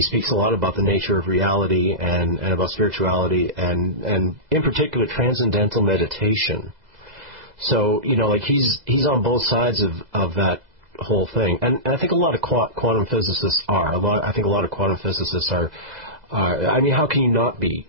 speaks a lot about the nature of reality and about spirituality and in particular transcendental meditation. So, like he's on both sides of that whole thing. And I think a lot of quantum physicists are. I think a lot of quantum physicists are. I mean, how can you not be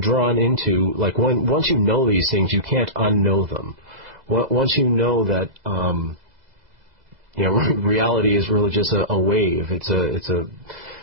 drawn into, like, once you know these things, you can't unknow them. Once you know that, reality is really just a wave.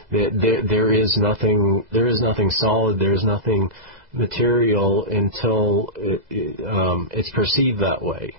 There is nothing solid. There is nothing material until it's perceived that way.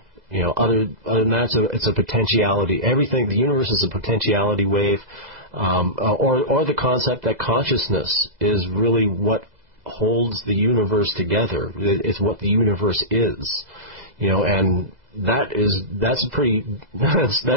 Other than that, it's a potentiality. Everything, the universe is a potentiality wave, or the concept that consciousness is really what holds the universe together. It's what the universe is, and that's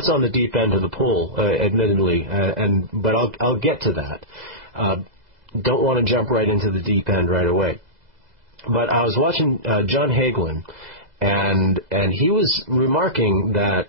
on the deep end of the pool, admittedly, but I'll get to that. Don't want to jump right into the deep end right away. But I was watching John Hagelin, and he was remarking that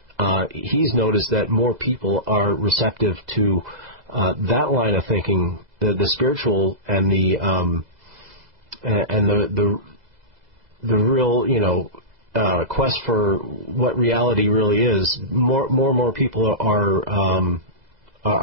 he's noticed that more people are receptive to that line of thinking, the spiritual and the real, quest for what reality really is. More people are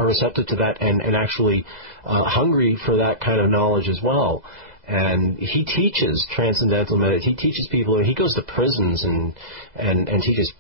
receptive to that and actually hungry for that kind of knowledge as well. And he teaches transcendental meditation. He teaches people. He goes to prisons and teaches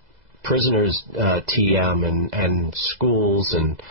prisoners TM and schools and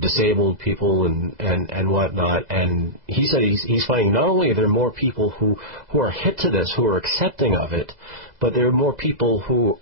disabled people and whatnot. And he said he's finding not only are there more people who are hit to this, who are accepting of it, but there are more people who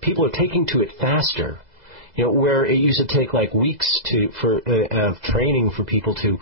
people are taking to it faster. Where it used to take like weeks of training for people to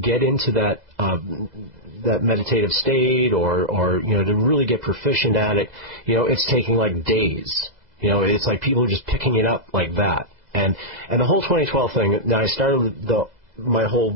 get into that meditative state or to really get proficient at it, it's taking like days. It's like people are just picking it up like that. And the whole 2012 thing. Now I started my whole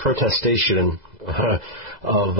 protestation of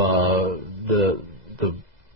the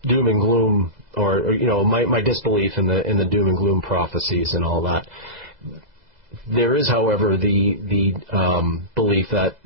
doom and gloom. Or my disbelief in the doom and gloom prophecies and all that. There is, however, the belief that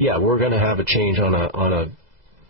we're going to have a change on a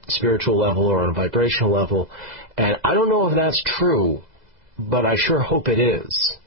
spiritual level or on a vibrational level, and I don't know if that's true, but I sure hope it is.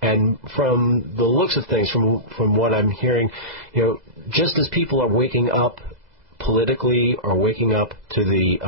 And from the looks of things, from what I'm hearing, just as people are waking up politically, or waking up to the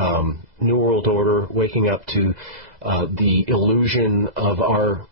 New World Order, waking up to the illusion of our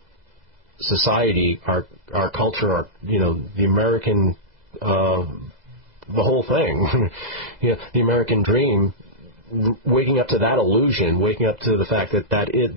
society, our culture, the American, the whole thing, the American dream, waking up to that illusion, waking up to the fact that the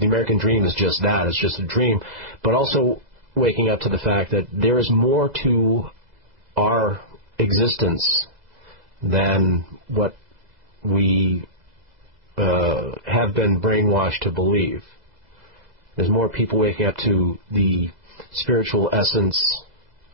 American dream is just that, it's just a dream, but also waking up to the fact that there is more to our existence than what we have been brainwashed to believe. There's more people waking up to the spiritual essence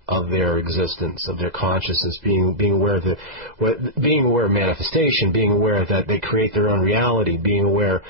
of their existence, of their consciousness, being aware of manifestation, being aware that they create their own reality, being aware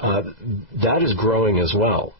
that is growing as well.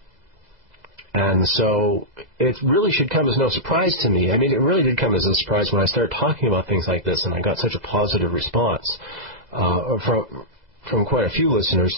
And so it really should come as no surprise to me. I mean, it really did come as a surprise when I started talking about things like this, and I got such a positive response from quite a few listeners.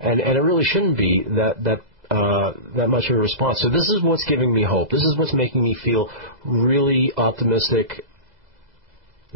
And it really shouldn't be that much of a response. So this is what's giving me hope. This is what's making me feel really optimistic,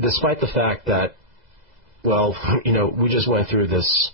despite the fact that, we just went through this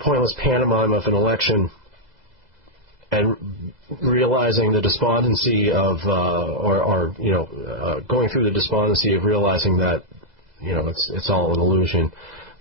pointless pantomime of an election, and realizing the despondency of, going through the despondency of realizing that, it's all an illusion.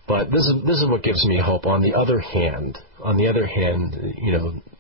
But this is what gives me hope. On the other hand,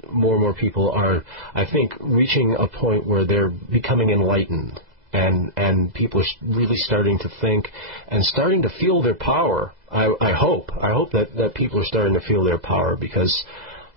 more and more people are, I think, reaching a point where they're becoming enlightened, and people are really starting to think and starting to feel their power. I hope that people are starting to feel their power, because,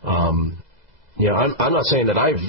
I'm not saying that I've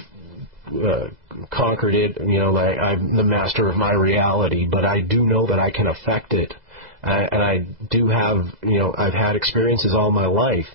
conquered it, like I'm the master of my reality, but I do know that I can affect it. And I do have, I've had experiences all my life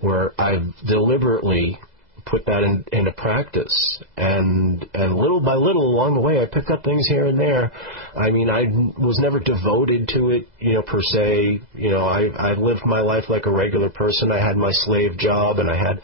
where I've deliberately put that into practice. And little by little along the way, I picked up things here and there. I mean, I was never devoted to it, per se. I lived my life like a regular person. I had my slave job, and I had,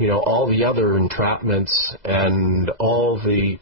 all the other entrapments and all the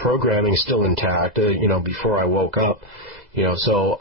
programming still intact, before I woke up. So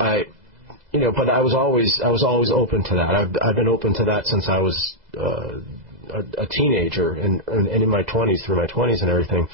but I was always open to that. I've been open to that since I was a teenager and in my 20s, through my 20s and everything,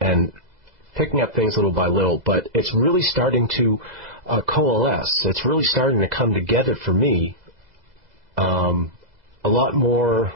and picking up things little by little. But it's really starting to coalesce. It's really starting to come together for me a lot more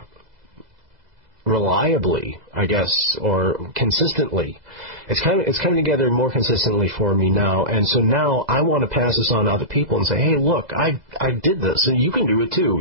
reliably, I guess, or consistently. It's coming together more consistently for me now, and so now I want to pass this on to other people and say, hey, look, I did this, and you can do it too,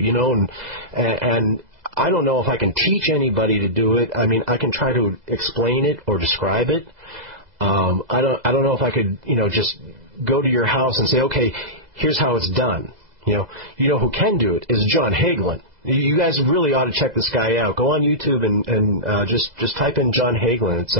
and I don't know if I can teach anybody to do it. I mean, I can try to explain it or describe it. I don't know if I could, just go to your house and say, okay, here's how it's done. Who can do it is John Hagelin. You guys really ought to check this guy out. Go on YouTube and just type in John Hagelin. It's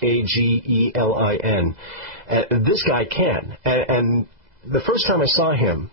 Hagelin. This guy can. And the first time I saw him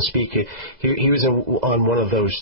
speak, he was on one of those,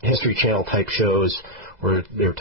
History Channel type shows where they were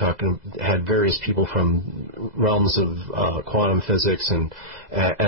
had various people from realms of quantum physics and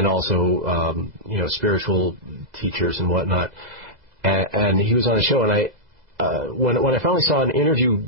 also spiritual teachers and whatnot. And he was on the show, and when I finally saw an interview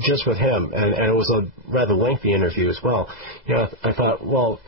just with him, and it was a rather lengthy interview as well, I thought, well,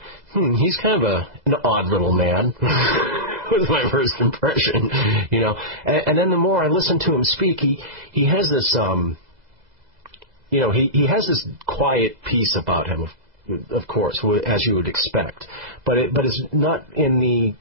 he's kind of an odd little man. Was my first impression, And then the more I listened to him speak, he has this, he has this quiet peace about him, of course, as you would expect, but it's not in the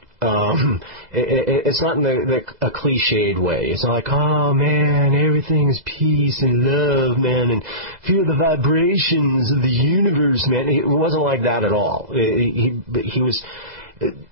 it's not in a cliched way. It's not like, oh man, everything is peace and love, man, and feel the vibrations of the universe, man. It wasn't like that at all. He was.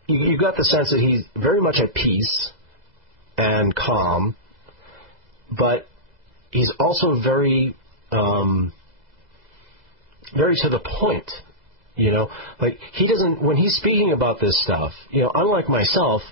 You got the sense that he's very much at peace and calm, but he's also very, very to the point. Like he doesn't, when he's speaking about this stuff, unlike myself,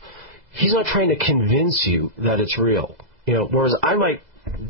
he's not trying to convince you that it's real. Whereas I might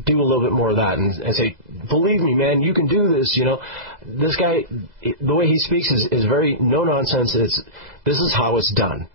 do a little bit more of that and say, believe me, man, you can do this. This guy, the way he speaks is very no nonsense. This is how it's done.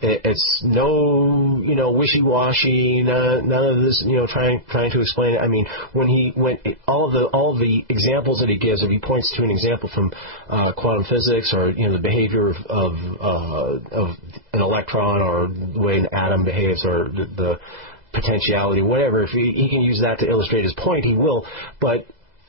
It's no, wishy-washy, none of this, trying to explain it. I mean, when all of the examples that he gives, if he points to an example from quantum physics or the behavior of an electron or the way an atom behaves or the potentiality, whatever, if he can use that to illustrate his point, he will. But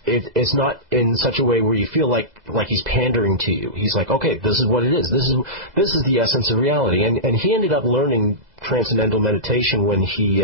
it's not in such a way where you feel like he's pandering to you. He's like, okay, this is what it is. This is the essence of reality. And he ended up learning transcendental meditation when he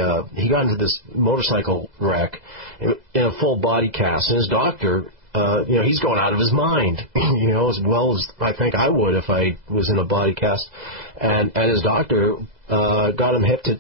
got into this motorcycle wreck in a full body cast. And his doctor, he's going out of his mind, as well as I think I would if I was in a body cast. And his doctor got him hip to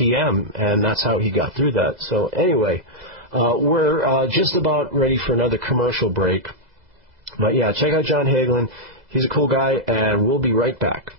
TM, and that's how he got through that. So anyway. We're just about ready for another commercial break. But yeah, check out John Hagelin. He's a cool guy, and we'll be right back.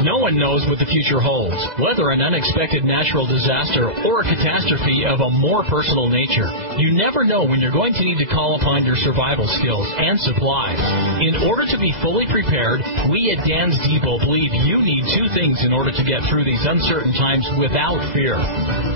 No one knows what the future holds, whether an unexpected natural disaster or a catastrophe of a more personal nature. You never know when you're going to need to call upon your survival skills and supplies. In order to be fully prepared, we at Dan's Depot believe you need two things in order to get through these uncertain times without fear: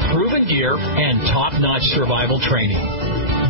proven gear and top-notch survival training.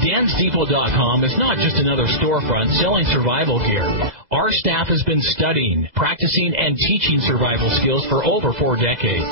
DansDepot.com is not just another storefront selling survival gear. Our staff has been studying, practicing, and teaching survival skills for over 4 decades.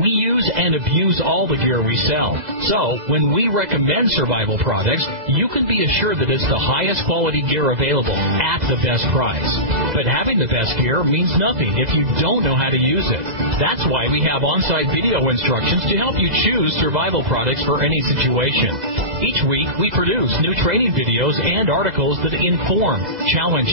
We use and abuse all the gear we sell. So, when we recommend survival products, you can be assured that it's the highest quality gear available at the best price. But having the best gear means nothing if you don't know how to use it. That's why we have on-site video instructions to help you choose survival products for any situation. Each week, we produce new training videos and articles that inform, challenge,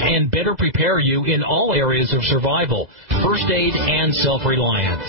and better prepare you in all areas of survival, first aid, and self-reliance.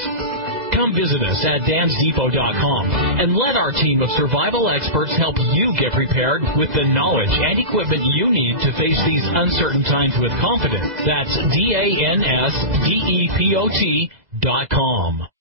Come visit us at dansdepot.com and let our team of survival experts help you get prepared with the knowledge and equipment you need to face these uncertain times with confidence. That's DANSDEPOT.com.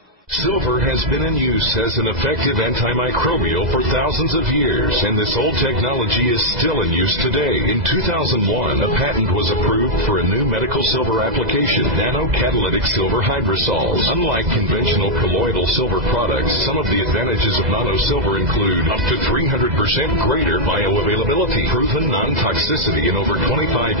Silver has been in use as an effective antimicrobial for thousands of years, and this old technology is still in use today. In 2001, a patent was approved for a new medical silver application, nanocatalytic silver hydrosols. Unlike conventional colloidal silver products, some of the advantages of nano-silver include up to 300% greater bioavailability, proven non-toxicity in over 25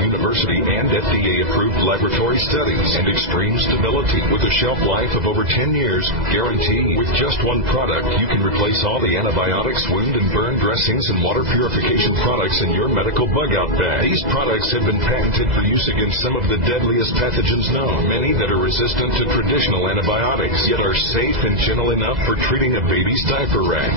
university and FDA-approved laboratory studies, and extreme stability with a shelf life of over 10 years. Guarantee. With just one product, you can replace all the antibiotics, wound and burn dressings, and water purification products in your medical bug-out bag. These products have been patented for use against some of the deadliest pathogens known, many that are resistant to traditional antibiotics, yet are safe and gentle enough for treating a baby's diaper rash.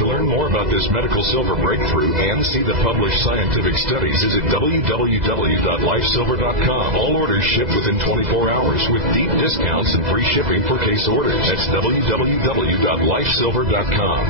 To learn more about this medical silver breakthrough and see the published scientific studies, visit www.lifesilver.com. All orders ship within 24 hours with deep discounts and free shipping for case orders. That's www.lifesilver.com.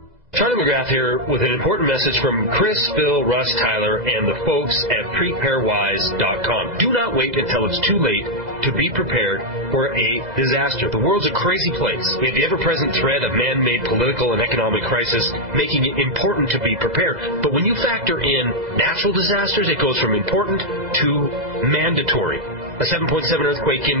Charlie McGrath here with an important message from Chris, Phil, Russ, Tyler, and the folks at preparewise.com. Do not wait until it's too late to be prepared for a disaster. The world's a crazy place. The ever-present threat of man-made political and economic crisis making it important to be prepared. But when you factor in natural disasters, it goes from important to mandatory. A 7.7 earthquake in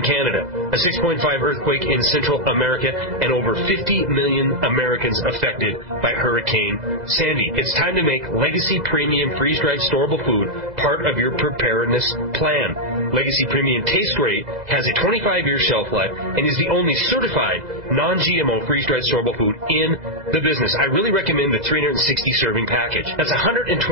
Canada, a 6.5 earthquake in Central America, and over 50 million Americans affected by Hurricane Sandy. It's time to make Legacy Premium freeze-dried storable food part of your preparedness plan. Legacy Premium tastes great, has a 25-year shelf life, and is the only certified non-GMO freeze-dried storable food in the business. I really recommend the 360-serving package. That's 120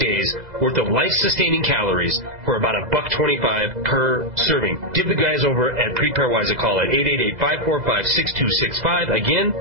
days worth of life-sustaining calories for about $1.25 per serving. Give the guys over at PrepareWise a call at 888-545-6265. Again,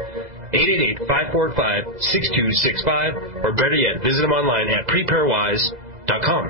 888-545-6265, or better yet, visit them online at preparewise.com.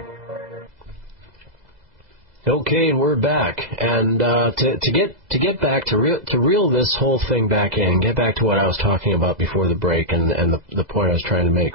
Okay, and we're back. And to get back to reel this whole thing back in, get back to what I was talking about before the break, and the point I was trying to make.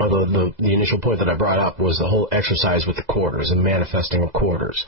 Although the initial point that I brought up was the whole exercise with the quarters and manifesting of quarters.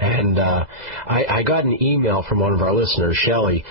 And I got an email from one of our listeners, Shelley,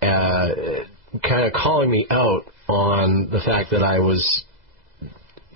kind of calling me out on the fact that I was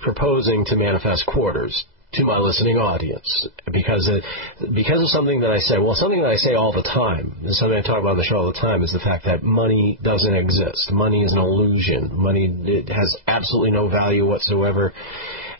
proposing to manifest quarters to my listening audience because of something that I say. Well, something that I say all the time, and something I talk about on the show all the time, is the fact that money doesn't exist. Money is an illusion. Money, it has absolutely no value whatsoever.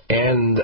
And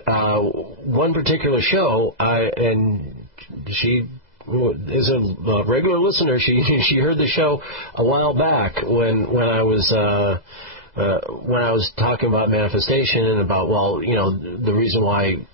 one particular show, and she is a regular listener. She heard the show a while back when I was talking about manifestation and about, well, the reason why.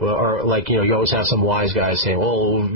Or like, you always have some wise guys saying, well,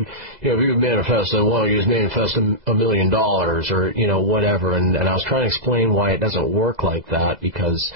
if you manifest, then why don't you just manifest $1 million or, whatever. And I was trying to explain why it doesn't work like that, because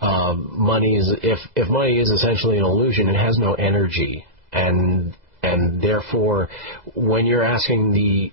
money is, if money is essentially an illusion, it has no energy. And therefore, when you're asking the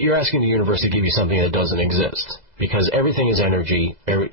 universe to give you something that doesn't exist, because everything is energy, and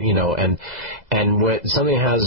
when something has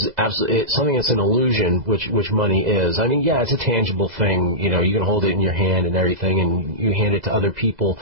something that's an illusion, which money is. I mean, yeah, it's a tangible thing. You can hold it in your hand and everything, and you hand it to other people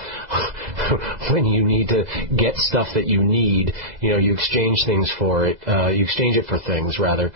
when you need to get stuff that you need. You exchange things for it. You exchange it for things, rather.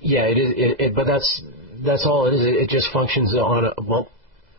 Yeah, it is. But that's all it is. It just functions on a well.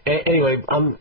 Anyway, I'm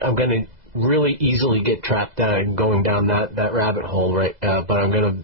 going to really easily get trapped going down that rabbit hole, right? But I'm gonna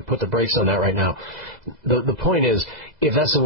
put the brakes on that right now. The point is, if that's the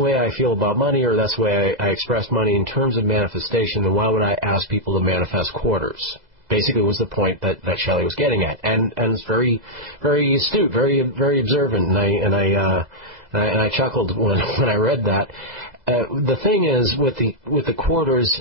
way I feel about money, or that's the way I express money in terms of manifestation, then why would I ask people to manifest quarters? Basically, was the point that Shelley was getting at, and it's very, very astute, very, very observant, and I chuckled when I read that. The thing is, with the quarters,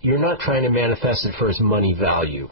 you're not trying to manifest it for its money value.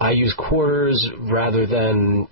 I use quarters rather than,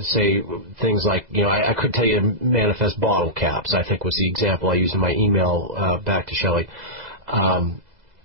say things like, I could tell you to manifest bottle caps, I think was the example I used in my email back to Shelley.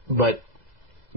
but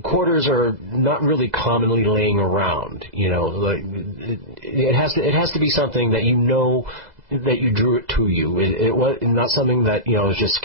quarters are not really commonly laying around. Like it has to be something that that you drew it to you. It was not something that is just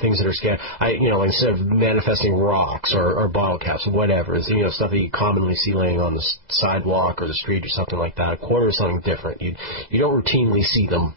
things that are scattered. Instead of manifesting rocks or bottle caps or whatever, it's stuff that you commonly see laying on the sidewalk or the street or something like that. A quarter is something different. You don't routinely see them,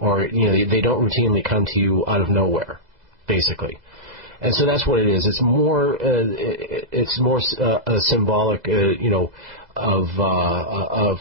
or they don't routinely come to you out of nowhere, basically. And so that's what it is. It's more symbolic, of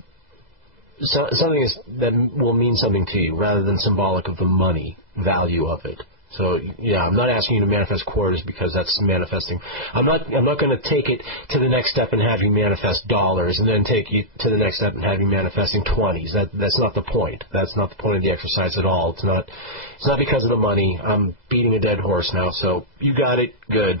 something that will mean something to you, rather than symbolic of the money value of it. So I'm not asking you to manifest quarters because that's manifesting. I'm not going to take it to the next step and have you manifest dollars, and then take you to the next step and have you manifesting 20s. That's not the point. That's not the point of the exercise at all. It's not because of the money. I'm beating a dead horse now. So you got it. Good.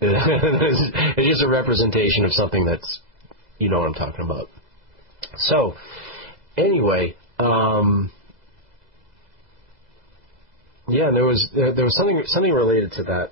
It's just a representation of something that's, you know what I'm talking about. So anyway. There was something related to that.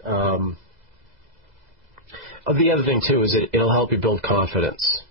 The other thing too is it'll help you build confidence.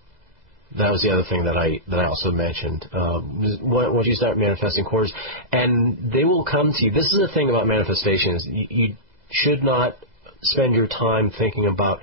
That was the other thing that I also mentioned. Once you start manifesting quarters, and they will come to you. This is the thing about manifestations. You should not spend your time thinking about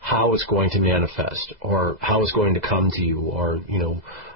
how it's going to manifest, or how it's going to come to you, or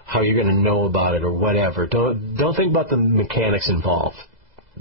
how you're going to know about it, or whatever. Don't think about the mechanics involved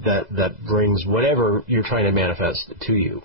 that brings whatever you're trying to manifest to you.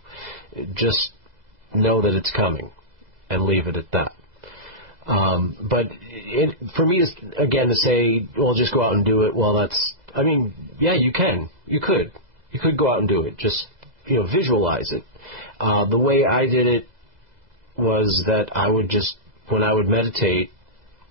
Just know that it's coming and leave it at that. But for me, it's, again, to say, well, just go out and do it. Well, you can. You could go out and do it. Just, visualize it. The way I did it was that when I would meditate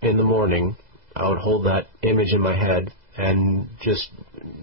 in the morning, I would hold that image in my head and just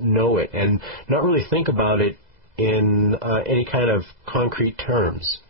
know it, and not really think about it in any kind of concrete terms.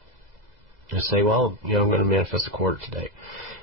Just say, well, I'm going to manifest a quarter today.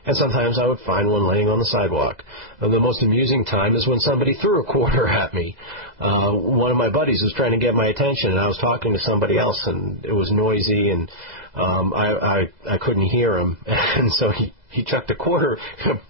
And sometimes I would find one laying on the sidewalk. And the most amusing time is when somebody threw a quarter at me. One of my buddies was trying to get my attention, and I was talking to somebody else, and it was noisy, and I couldn't hear him. And so he chucked a quarter,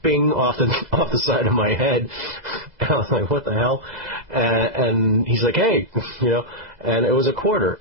bing, off the side of my head. And I was like, what the hell? And he's like, hey, and it was a quarter.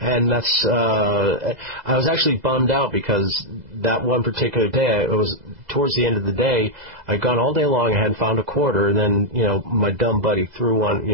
And that's, I was actually bummed out because that one particular day, it was towards the end of the day, I'd gone all day long, I hadn't found a quarter, and then, my dumb buddy threw one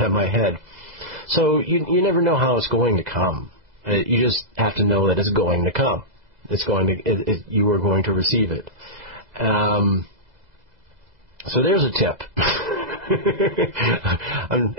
at my head. So you never know how it's going to come. You just have to know that it's going to come. You are going to receive it. So there's a tip. I'm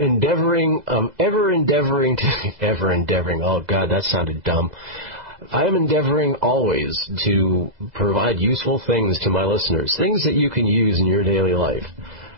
ever endeavoring. Oh God, that sounded dumb. I am endeavoring always to provide useful things to my listeners, things that you can use in your daily life,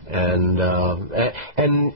and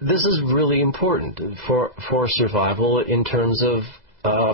this is really important for survival in terms of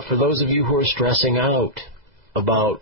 for those of you who are stressing out about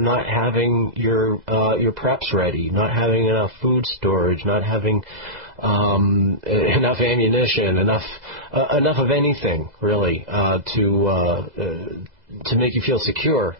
not having your preps ready, not having enough food storage, not having enough ammunition, enough of anything really to make you feel secure,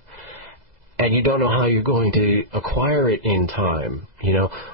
and you don't know how you're going to acquire it in time.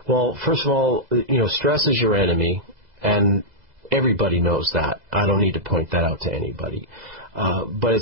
Well, first of all, stress is your enemy, and everybody knows that. I don't need to point that out to anybody. But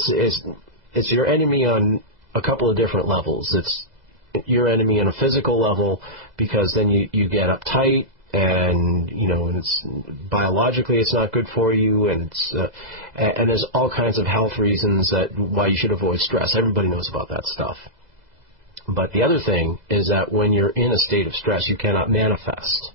it's your enemy on a couple of different levels. It's your enemy on a physical level, because then you get uptight, and and it's biologically it's not good for you, and and there's all kinds of health reasons why you should avoid stress. Everybody knows about that stuff. But the other thing is that when you're in a state of stress, you cannot manifest.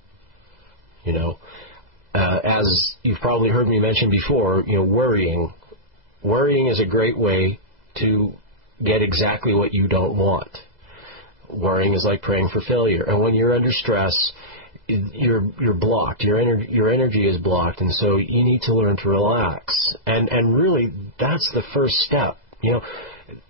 As you've probably heard me mention before, worrying is a great way to get exactly what you don't want. Worrying is like praying for failure. And when you're under stress, you're blocked. Your energy is blocked, and so you need to learn to relax. And really, that's the first step.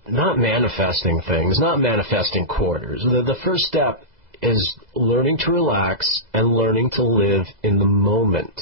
Not manifesting things, not manifesting quarters. The first step is learning to relax and learning to live in the moment.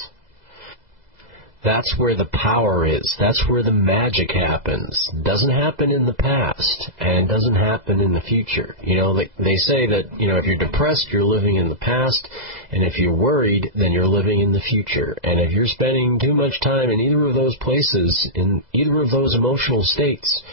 That's where the power is. That's where the magic happens. It doesn't happen in the past, and it doesn't happen in the future. They say that, if you're depressed, you're living in the past, and if you're worried, then you're living in the future. And if you're spending too much time in either of those places, in either of those emotional states,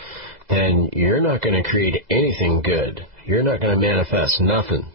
then you're not going to create anything good. You're not going to manifest nothing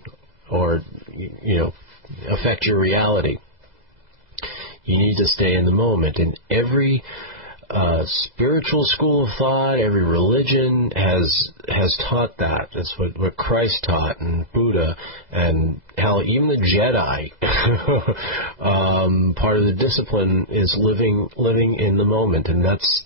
or, affect your reality. You need to stay in the moment. And every spiritual school of thought, every religion has taught that. That's what Christ taught, and Buddha, and hell, even the Jedi. Part of the discipline is living in the moment, and that's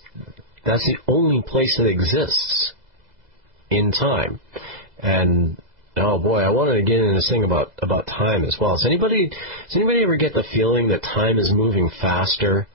the only place that exists in time. And oh boy, I wanted to get into this thing about time as well. Does anybody ever get the feeling that time is moving faster?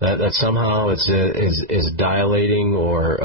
That somehow is dilating, or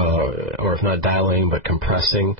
if not dilating, but compressing?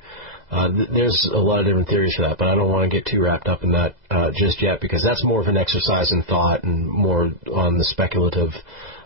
There's a lot of different theories for that, but I don't want to get too wrapped up in that just yet, because that's more of an exercise in thought and more on the speculative.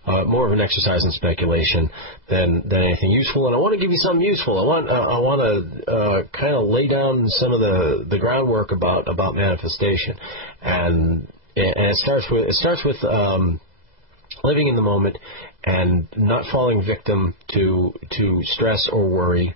More of an exercise in speculation than anything useful. And I want to give you something useful. I want to kind of lay down some of the groundwork about manifestation, and it starts with living in the moment and not falling victim to stress or worry.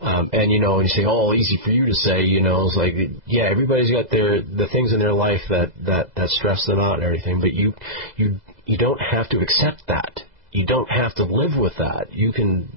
And you say, oh, easy for you to say, it's like, yeah, everybody's got the things in their life that stress them out and everything, but you don't have to accept that. You don't have to live with that. You can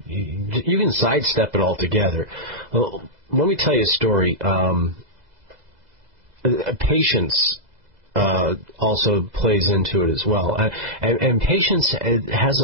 sidestep it altogether. Well, let me tell you a story. Patience also plays into it as well, and patience has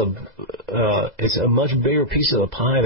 it's a much bigger piece of the pie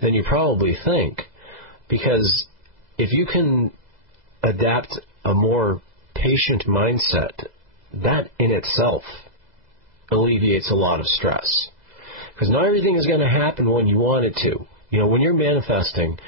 than you probably think, because if you can adapt a more patient mindset, that in itself alleviates a lot of stress. Because not everything is going to happen when you want it to. When you're manifesting,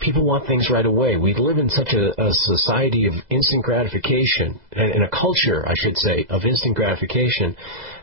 people want things right away. We live in such a society of instant gratification, and a culture, I should say, of instant gratification,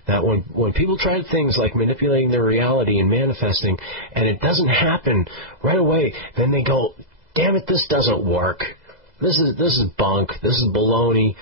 that when people try things like manipulating their reality and manifesting, and it doesn't happen right away, then they go, damn it, this doesn't work. This is bunk. This is baloney.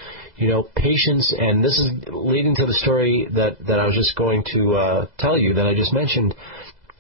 Patience, and this is leading to the story that I was just going to tell you, that I just mentioned,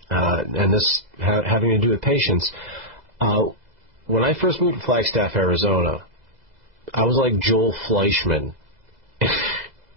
and this having to do with patience. When I first moved to Flagstaff, Arizona, I was like Joel Fleischman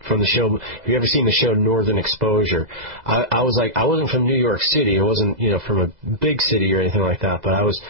from the show. Have you ever seen the show Northern Exposure? I was like, I wasn't from New York City. I wasn't, from a big city or anything like that, but I was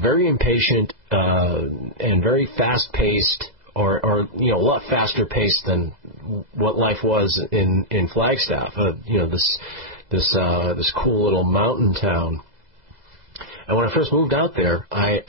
very impatient and very fast-paced, or a lot faster paced than what life was in Flagstaff. This cool little mountain town. And when I first moved out there, I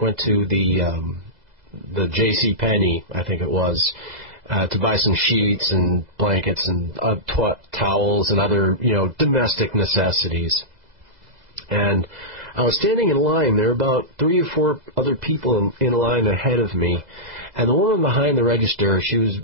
went to the J.C. Penney, I think it was, to buy some sheets and blankets and towels and other domestic necessities. And I was standing in line. There were about 3 or 4 other people in line ahead of me. And the woman behind the register, she was,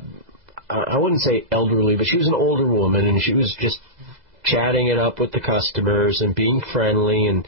I wouldn't say elderly, but she was an older woman, and she was just chatting it up with the customers and being friendly. And,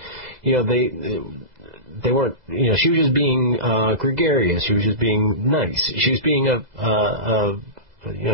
they weren't, she was just being gregarious. She was just being nice. She was being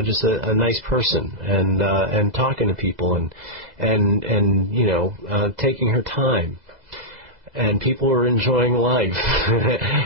just a nice person, and talking to people and taking her time. And people were enjoying life.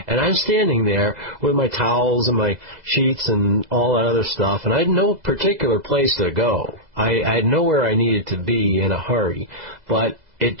And I'm standing there with my towels and my sheets and all that other stuff, and I had no particular place to go. I had nowhere I needed to be in a hurry, but it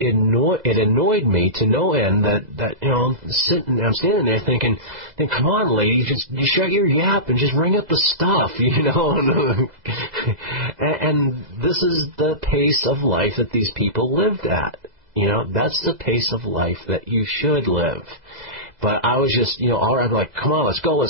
annoyed me to no end that I'm standing there thinking, come on, lady, you shut your yap and just ring up the stuff, And this is the pace of life that these people lived at. That's the pace of life that you should live. But I was just, all right, like, come on, let's go,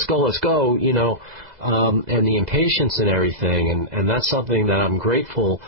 and the impatience and everything, and that's something that I'm grateful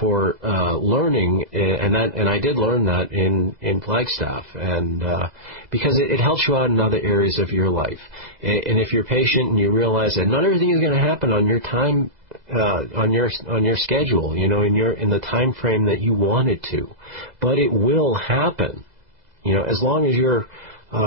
for learning, and I did learn that in Flagstaff, and because it helps you out in other areas of your life. And if you're patient and you realize that not everything is going to happen on your time on your schedule, in the time frame that you want it to. But it will happen, as long as you're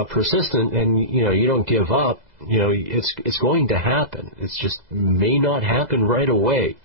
persistent and you don't give up. It's going to happen. It's just may not happen right away,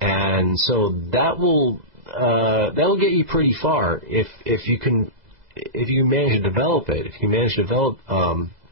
and so that'll get you pretty far if you manage to develop it. If you manage to develop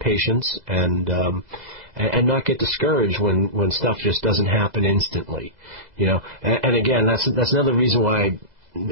patience and not get discouraged when stuff just doesn't happen instantly, And again, that's another reason why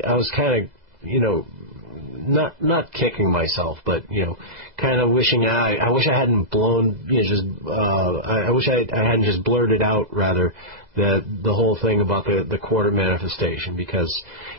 I was kind of, not kicking myself, but kind of wishing I wish I hadn't blown, I wish I hadn't just blurted out rather the whole thing about the quarter manifestation, because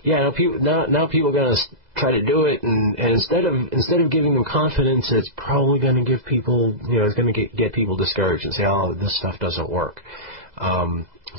now people are going to try to do it, and instead of giving them confidence, it's probably going to give people, it's going to get people discouraged and say, oh, this stuff doesn't work.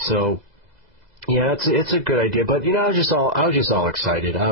So yeah, it's a good idea, but I was just all excited. I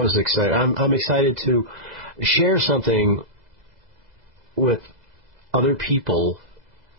was excited. I'm excited to share something with other people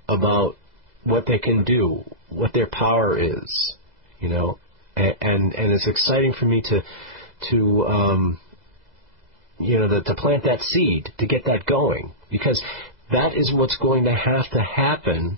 about what they can do, what their power is, and it's exciting for me to plant that seed, to get that going, because that is what's going to have to happen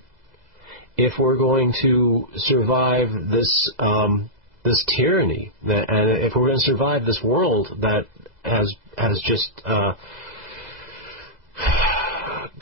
if we're going to survive this tyranny, and if we're going to survive this world that has just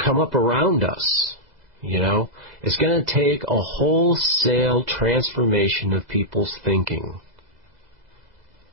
come up around us. It's going to take a wholesale transformation of people's thinking.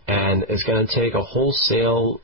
And it's going to take a wholesale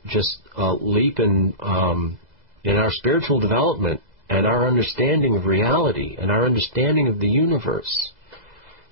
leap in our spiritual development and our understanding of reality and our understanding of the universe.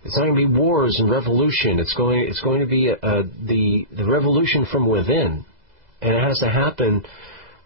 It's not going to be wars and revolution. It's going to be the revolution from within, and it has to happen.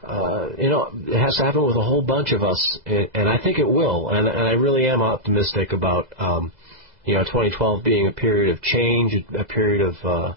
It has to happen with a whole bunch of us, and I think it will. And I really am optimistic about 2012 being a period of change, a period of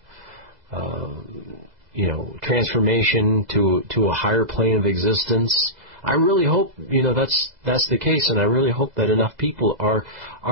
transformation to a higher plane of existence. I really hope that's the case, and I really hope that enough people are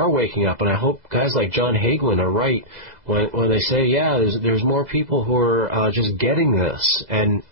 waking up, and I hope guys like John Hagelin are right when they say, yeah, there's more people who are just getting this and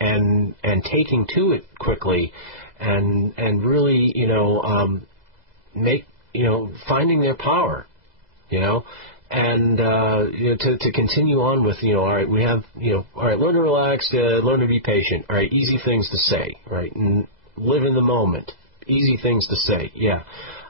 taking to it quickly, and really finding their power, and to continue on with all right, we have all right, learn to relax, learn to be patient, all right, easy things to say, right, and live in the moment, easy things to say. Yeah,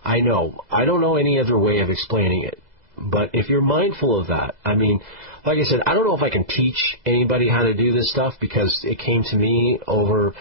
I know. I don't know any other way of explaining it. But if you're mindful of that, I mean, like I said, I don't know if I can teach anybody how to do this stuff, because it came to me over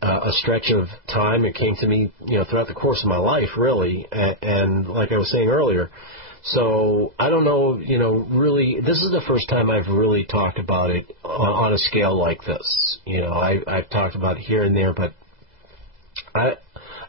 a stretch of time. It came to me, throughout the course of my life, really. And like I was saying earlier, so I don't know, really, this is the first time I've really talked about it on a scale like this. I've talked about it here and there, but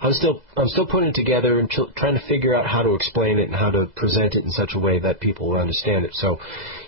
I'm still putting it together and trying to figure out how to explain it and how to present it in such a way that people will understand it. So,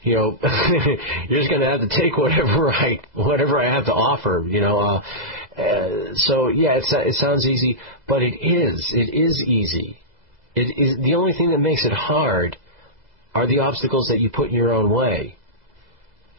you're just going to have to take whatever I have to offer. So yeah, it sounds easy, but it is easy. It is the only thing that makes it hard are the obstacles that you put in your own way.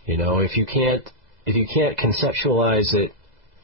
If you can't conceptualize it,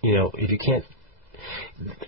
if you can't.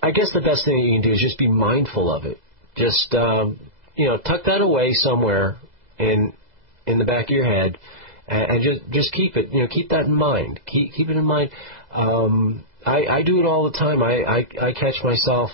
I guess the best thing you can do is just be mindful of it. Just tuck that away somewhere in the back of your head, and just keep it. Keep that in mind. Keep it in mind. I do it all the time. I catch myself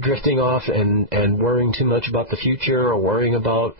drifting off and worrying too much about the future, or worrying about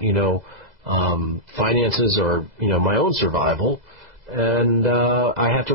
finances, or my own survival. And I have to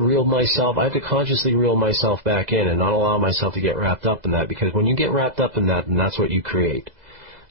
consciously reel myself back in and not allow myself to get wrapped up in that, because when you get wrapped up in that, then that's what you create.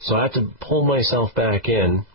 So I have to pull myself back in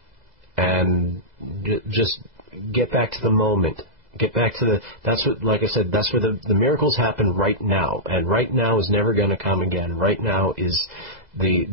and just get back to the moment. Get back to that's what, like I said, that's where the miracles happen right now. And right now is never going to come again. Right now is this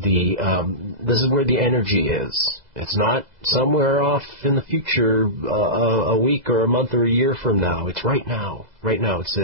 is where the energy is. It's not somewhere off in the future, a week or a month or a year from now. It's right now. Right now. It's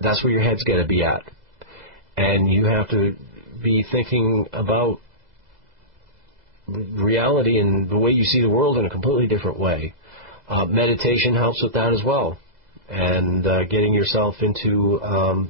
that's where your head's going to be at. And you have to be thinking about reality and the way you see the world in a completely different way. Meditation helps with that as well, and getting yourself into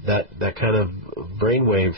that kind of brainwave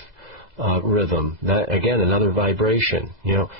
rhythm. That, again, another vibration. You know,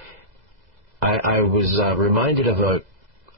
I was reminded of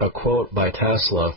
a quote by Tesla,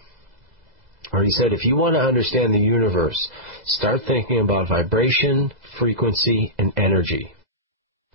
where he said, if you want to understand the universe, start thinking about vibration, frequency, and energy,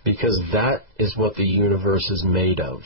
because that is what the universe is made of.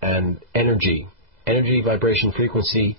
And energy, vibration, frequency,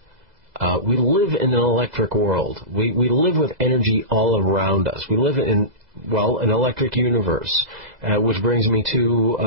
we live in an electric world. We live with energy all around us. We live in, well, an electric universe, which brings me to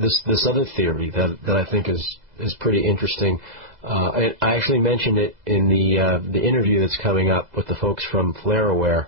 this other theory that I think is pretty interesting. I actually mentioned it in the interview that's coming up with the folks from Flareaware,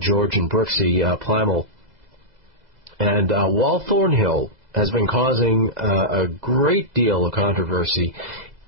George and Brooksy Plamel. And Wal Thornhill has been causing a great deal of controversy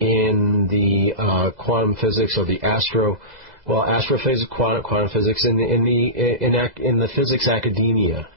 in the quantum physics, or the astrophysics, quantum physics, in the physics academia,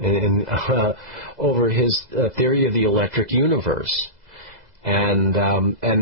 over his theory of the electric universe. And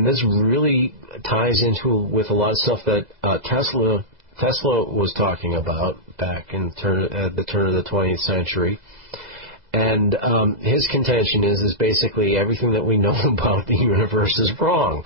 this really ties into with a lot of stuff that Tesla was talking about back at the turn of the 20th century. And his contention is basically everything that we know about the universe is wrong.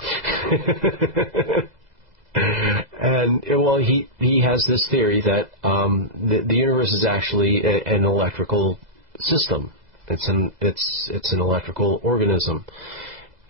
And well, he has this theory that the universe is actually an electrical system. It's an electrical organism,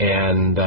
and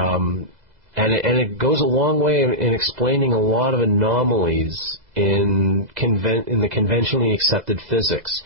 it goes a long way in explaining a lot of anomalies in the conventionally accepted physics.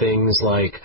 Things like,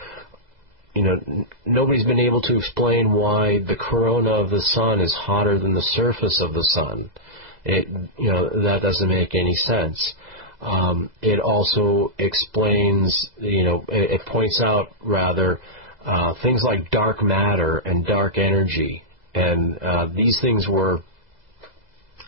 nobody's been able to explain why the corona of the sun is hotter than the surface of the sun. That doesn't make any sense. It also explains, it points out rather things like dark matter and dark energy, and these things are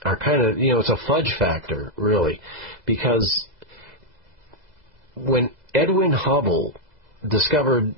kind of, it's a fudge factor, really, because when Edwin Hubble discovered,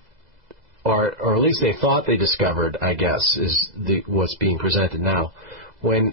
or at least they thought they discovered, I guess, is what's being presented now. When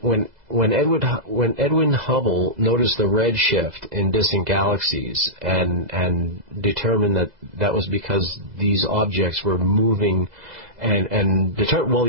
Edwin Hubble noticed the redshift in distant galaxies and determined that was because these objects were moving, he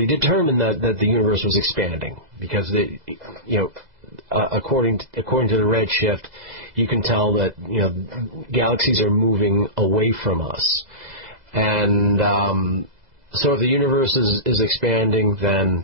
determined that the universe was expanding, because according to the redshift, you can tell that galaxies are moving away from us, and so if the universe is expanding, then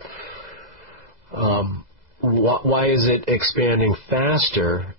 why is it expanding faster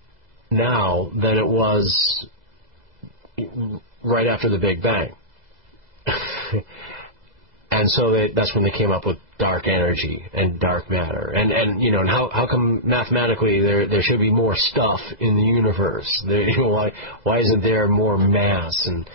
now than it was right after the Big Bang? And so that's when they came up with dark energy and dark matter, and how come mathematically there should be more stuff in the universe? Why isn't there more mass? And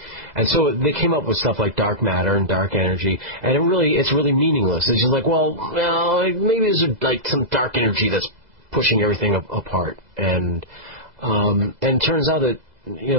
so they came up with stuff like dark matter and dark energy, and it's really meaningless. It's just like, maybe there's like some dark energy that's pushing everything apart, and it turns out that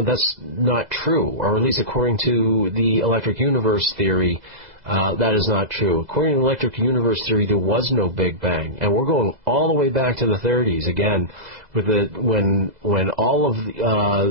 that's not true, or at least according to the electric universe theory. That is not true. According to the electric universe theory, there was no Big Bang, and we're going all the way back to the 30s again, with when all of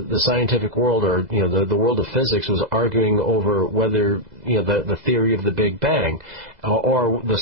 the scientific world, or the world of physics, was arguing over whether the theory of the Big Bang or the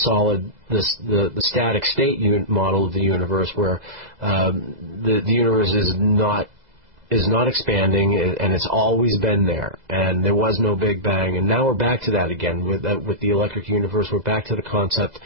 static state model of the universe, where the universe is not expanding, and it's always been there, and there was no Big Bang. And now we're back to that again with the electric universe. We're back to the concept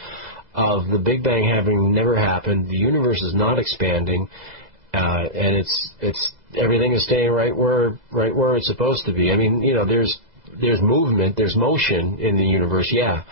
of the Big Bang having never happened. The universe is not expanding, and it's everything is staying right where it's supposed to be. I mean, there's movement, there's motion in the universe, yeah,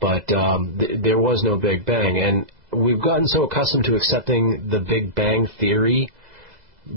but there was no Big Bang, and we've gotten so accustomed to accepting the Big Bang theory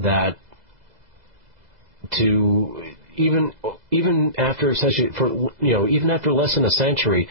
that even after even after less than a century,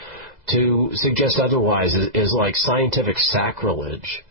to suggest otherwise is like scientific sacrilege,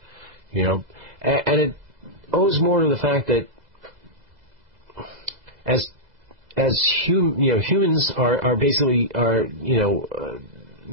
and it owes more to the fact that as humans are basically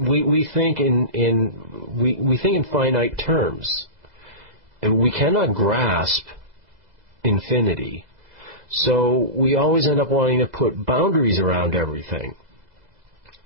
we think we think in finite terms, and we cannot grasp infinity. So we always end up wanting to put boundaries around everything.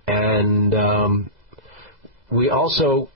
And we also,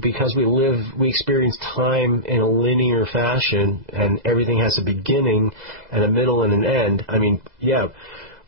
because we experience time in a linear fashion, and everything has a beginning and a middle and an end. I mean, yeah,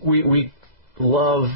we love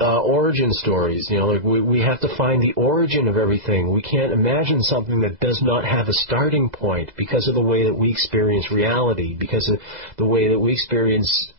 origin stories. You know, like we have to find the origin of everything. We can't imagine something that does not have a starting point because of the way that we experience reality, because of the way that we experience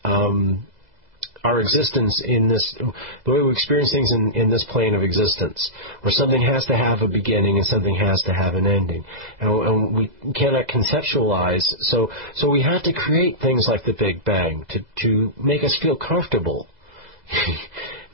our existence in this, the way we experience things in this plane of existence, where something has to have a beginning and something has to have an ending, and we cannot conceptualize. So we have to create things like the Big Bang to make us feel comfortable,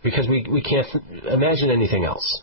because we can't imagine anything else.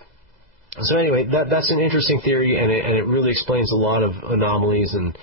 So anyway, that's an interesting theory, and it really explains a lot of anomalies and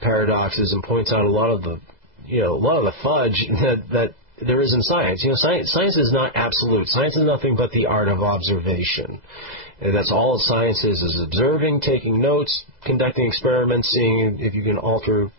paradoxes, and points out a lot of the fudge that there is in science. You know, science is not absolute. Science is nothing but the art of observation. And that's all science is observing, taking notes, conducting experiments, seeing if you can alter,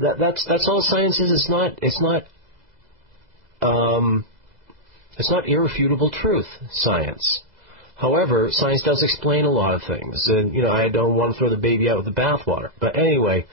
that's all science is. It's not irrefutable truth, science. However, science does explain a lot of things. And, I don't want to throw the baby out with the bathwater. But anyway,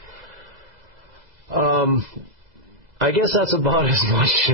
I guess that's about as much.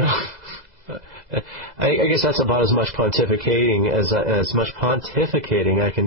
I guess that's about as much pontificating as much pontificating I can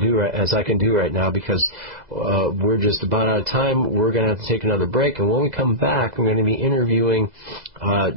do right now, because we're just about out of time. We're going to have to take another break, and when we come back, we're going to be interviewing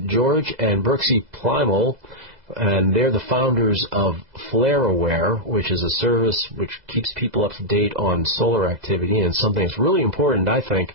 George and Brooksy Plimal, and they're the founders of FlareAware, which is a service which keeps people up to date on solar activity, and something that's really important, I think.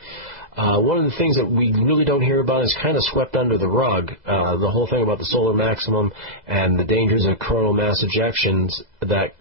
One of the things that we really don't hear about is kind of swept under the rug. The whole thing about the solar maximum and the dangers of coronal mass ejections that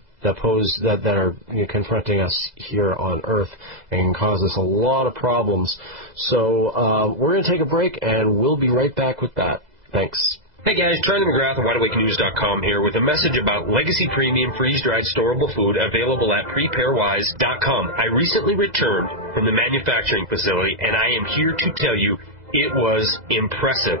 are confronting us here on Earth and can cause us a lot of problems. So we're going to take a break, and we'll be right back with that. Thanks. Hey guys, Charlie McGrath of WideAwakeNews.com here with a message about Legacy Premium Freeze-Dried Storable Food available at PrepareWise.com. I recently returned from the manufacturing facility, and I am here to tell you it was impressive.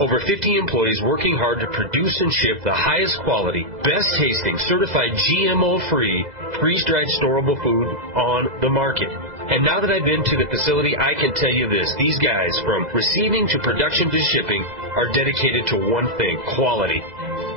Over 50 employees working hard to produce and ship the highest quality, best tasting, certified GMO-free, freeze-dried storable food on the market. And now that I've been to the facility, I can tell you this. These guys, from receiving to production to shipping, are dedicated to one thing: quality.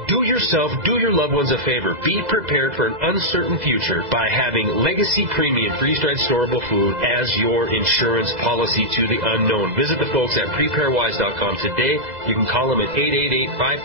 Do yourself, do your loved ones a favor. Be prepared for an uncertain future by having Legacy Premium Freeze-Dried Storable Food as your insurance policy to the unknown. Visit the folks at PrepareWise.com today. You can call them at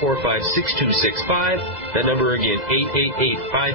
888-545-6265. That number again,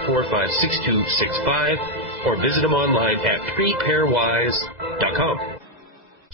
888-545-6265. Or visit them online at PrepareWise.com.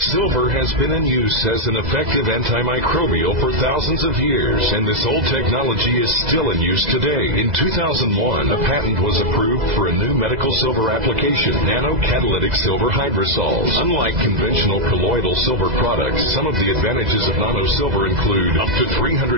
Silver has been in use as an effective antimicrobial for thousands of years, and this old technology is still in use today. In 2001, a patent was approved for a new medical silver application, nanocatalytic silver hydrosols. Unlike conventional colloidal silver products, some of the advantages of nano-silver include up to 300%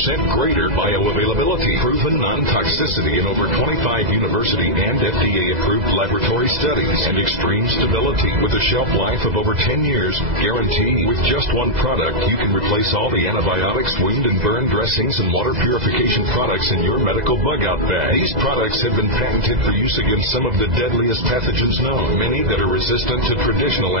greater bioavailability, proven non-toxicity in over 25 university and FDA-approved laboratory studies, and extreme stability with a shelf life of over 10 years. Guaranteed. With just one product, you can replace all the antibiotics, wound and burn dressings, and water purification products in your medical bug-out bag. These products have been patented for use against some of the deadliest pathogens known, many that are resistant to traditional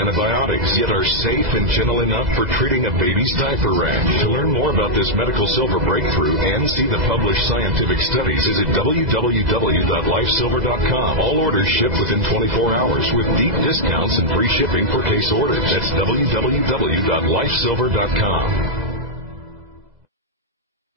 antibiotics, yet are safe and gentle enough for treating a baby's diaper rash. To learn more about this medical silver breakthrough and see the published scientific studies, visit www.lifesilver.com. All orders ship within 24 hours with deep discounts and free shipping for case orders. That's www.lifesilver.com.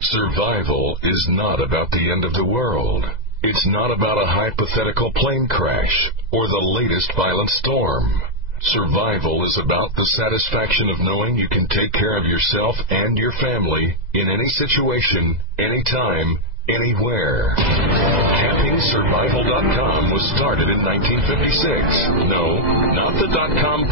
Survival is not about the end of the world. It's not about a hypothetical plane crash or the latest violent storm. Survival is about the satisfaction of knowing you can take care of yourself and your family in any situation, anytime, anywhere. CampingSurvival.com was started in 1956. No, not the .com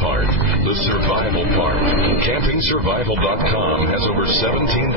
part, the survival part. CampingSurvival.com has over 17,000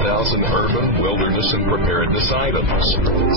urban, wilderness, and preparedness items.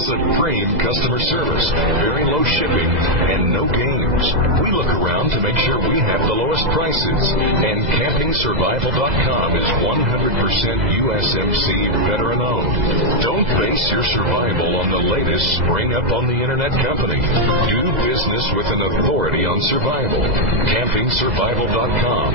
Supreme customer service, very low shipping, and no games. We look around to make sure we have the lowest prices, and CampingSurvival.com is 100% USMC veteran-owned. Don't base your survival on the latest spring-up-on-the-internet company. Do business with an authority on survival. CampingSurvival.com.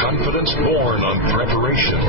Confidence born on preparation.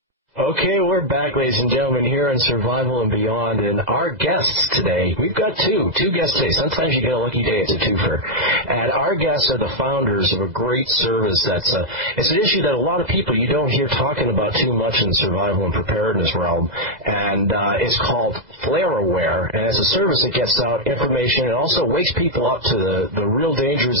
Okay, we're back, ladies and gentlemen, here on Survival and Beyond, and our guests today, we've got two guests today. Sometimes you get a lucky day, it's a twofer. And our guests are the founders of a great service it's an issue that a lot of people you don't hear talking about too much in the survival and preparedness realm, and it's called FlareAware, and it's a service that gets out information and also wakes people up to the real dangers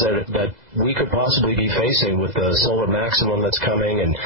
that we could possibly be facing with the solar maximum that's coming, and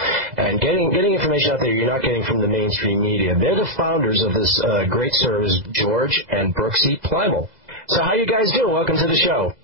getting information out there you're not getting from the mainstream media. They're the founders of this great service, George and Brooksy Plimal. So how you guys doing? Welcome to the show.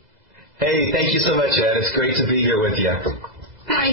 Hey, thank you so much, Ed. It's great to be here with you. Hi.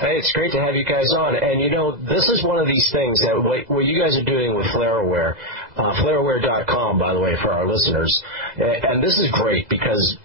Hey, it's great to have you guys on. And, this is one of these things that what you guys are doing with FlareAware, FlareAware.com, by the way, for our listeners. And this is great because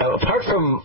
apart from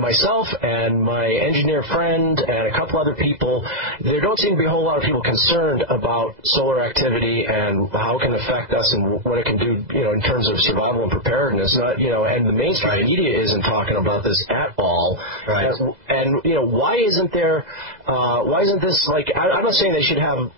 myself and my engineer friend and a couple other people, there don't seem to be a whole lot of people concerned about solar activity and how it can affect us and what it can do, in terms of survival and preparedness. And the mainstream media isn't talking about this at all. Right. And why isn't there? Why isn't this like? I'm not saying they should have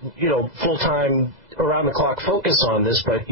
full-time around-the-clock focus on this, but,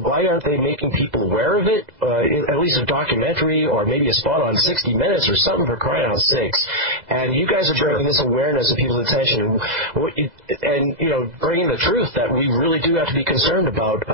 why aren't they making people aware of it? At least a documentary or maybe a spot on 60 Minutes or something, for crying out sakes. And you guys are bringing this awareness to people's attention and bringing the truth that we really do have to be concerned about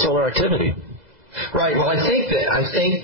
solar activity. Right. Well, I think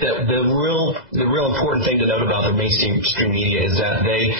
that the real important thing to note about the mainstream media is that they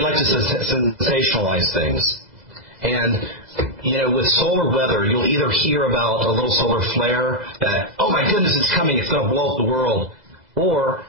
like to sensationalize things. And, with solar weather, you'll either hear about a little solar flare that, oh my goodness, it's coming, it's going to blow up the world, or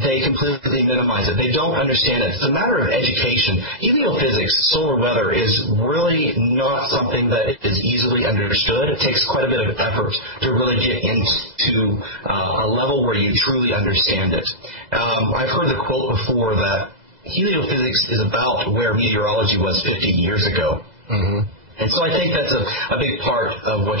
they completely minimize it. They don't understand it. It's a matter of education. Heliophysics, solar weather, is really not something that is easily understood. It takes quite a bit of effort to really get into a level where you truly understand it. I've heard the quote before that heliophysics is about where meteorology was 50 years ago. Mm-hmm. And so I think that's a big part of what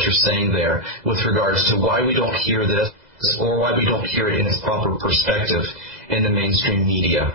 you're saying there with regards to why we don't hear this or why we don't hear it in its proper perspective in the mainstream media.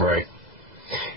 Right.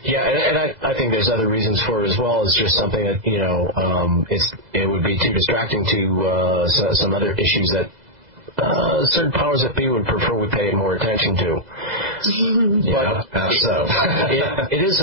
Yeah, and I think there's other reasons for it as well. It's just something that, it would be too distracting to some other issues that certain powers that be would prefer we pay more attention to. Yeah, so it is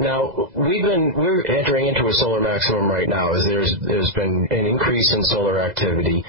now we're entering into a solar maximum right now. As there's been an increase in solar activity,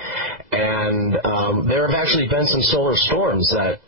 and there have actually been some solar storms that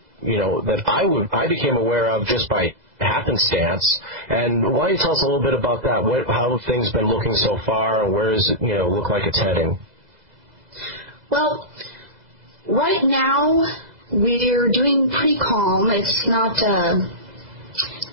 I became aware of just by happenstance. And why don't you tell us a little bit about that? How have things been looking so far, and where does it look like it's heading? Well, right now we're doing pretty calm. It's not.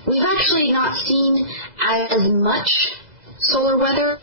We've actually not seen as much solar weather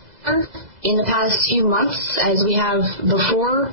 in the past few months as we have before.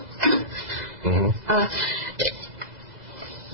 Mm-hmm.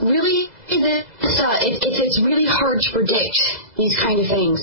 Really, it's really hard to predict these kind of things.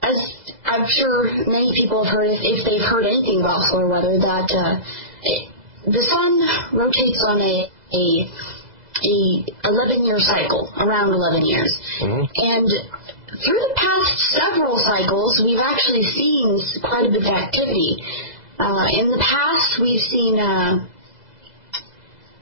As I'm sure many people have heard, if they've heard anything about solar weather, that the sun rotates on a 11-year cycle, around 11 years. Mm-hmm. And through the past several cycles, we've actually seen quite a bit of activity. In the past, we've seen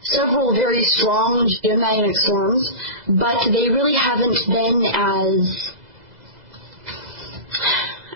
several very strong geomagnetic storms, but they really haven't been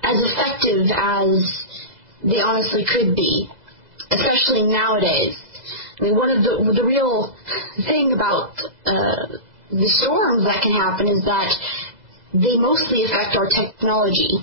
as effective as they honestly could be, especially nowadays. I mean, one of the real thing about the storms that can happen is that they mostly affect our technology.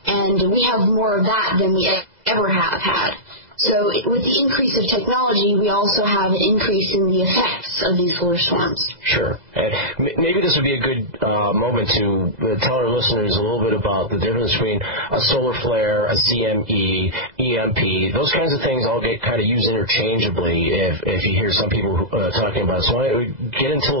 And we have more of that than we ever have had. So with the increase of technology, we also have an increase in the effects of these solar storms. Sure. And maybe this would be a good moment to tell our listeners a little bit about the difference between a solar flare, a CME, EMP. Those kinds of things all get kind of used interchangeably if you hear some people talking about it. So why don't we get into a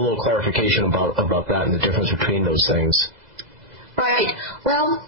little clarification about that and the difference between those things? Right. Well,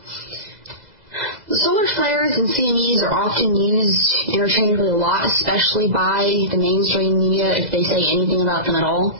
the solar flares and CMEs are often used interchangeably a lot, especially by the mainstream media if they say anything about them at all.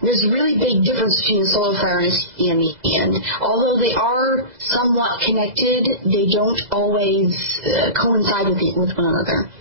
There's a really big difference between a solar flare and a CME, and although they are somewhat connected, they don't always coincide with one another.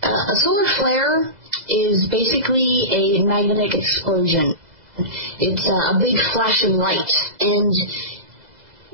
A solar flare is basically a magnetic explosion. It's a big flashing light, and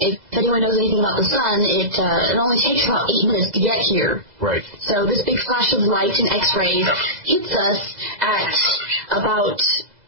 if anyone knows anything about the sun, it only takes about 8 minutes to get here. Right. So this big flash of light and X-rays hits us at about,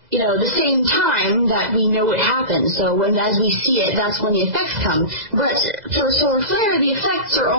the same time that we know it happened. So as we see it, that's when the effects come. But for a solar flare, the effects are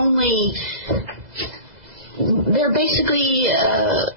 they're basically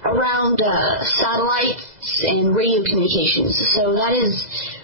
around satellites and radio communications. So that is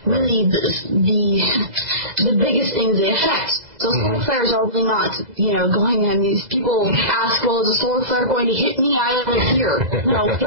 really the biggest thing, the effect. So solar flares are really not, going on. These people ask, well, is a solar flare going to hit me? I live here. No, it's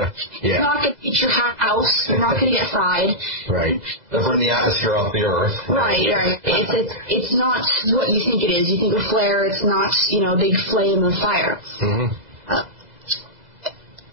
not going to hit your house. You're not going to get fried. Right. They're in the atmosphere off the Earth. Right. It's not what you think it is. You think a flare, it's not, a big flame of fire.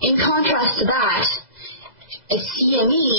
In contrast to that, a CME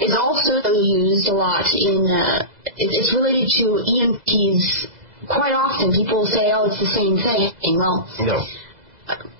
is also used a lot it's related to EMPs. Quite often people say, oh, it's the same thing. Well, no.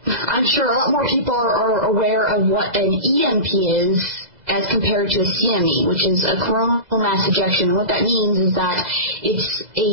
I'm sure a lot more people are aware of what an EMP is as compared to a CME, which is a coronal mass ejection. And what that means is that it's a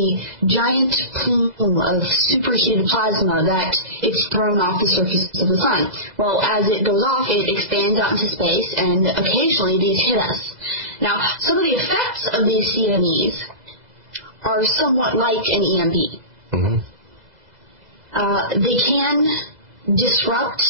giant plume of superheated plasma that it's throwing off the surface of the sun. Well, as it goes off, it expands out into space, and occasionally these hit us. Now, some of the effects of these CMEs are somewhat like an EMP. They can disrupt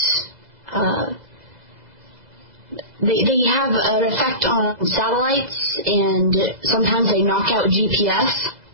They have an effect on satellites, and sometimes they knock out GPS.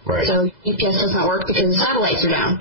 Right. So GPS doesn't work because the satellites are down.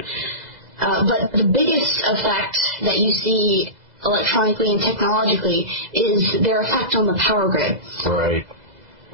But the biggest effect that you see electronically and technologically is their effect on the power grid. Right.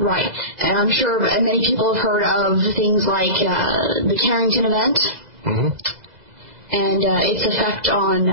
Right. And I'm sure many people have heard of things like the Carrington event and its effect on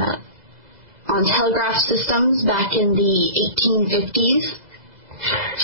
telegraph systems back in the 1850s.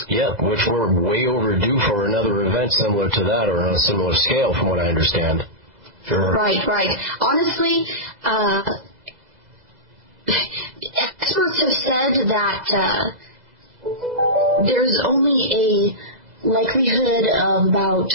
Yeah, which we're way overdue for another event similar to that or on a similar scale from what I understand. Sure. Right. Honestly, experts have said that there's only a likelihood of about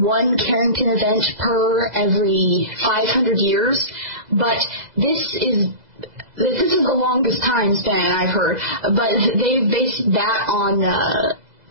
one Carrington event per every 500 years, but this is the longest time span I've heard, but they've based that on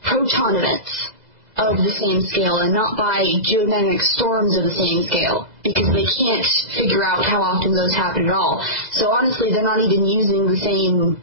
proton events of the same scale and not by geomagnetic storms of the same scale, because they can't figure out how often those happen at all. So honestly, they're not even using the same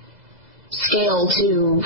scale to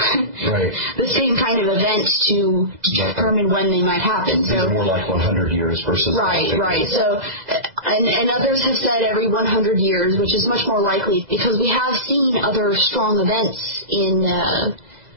the same kind of events to determine when they might happen. So they're more like 100 years versus right. So and others have said every 100 years, which is much more likely because we have seen other strong events in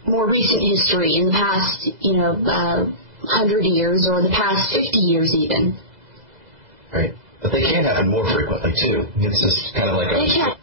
more recent history in the past 100 years or the past 50 years even. Right. But they can happen more frequently too. It's just kind of like they can.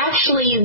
Actually,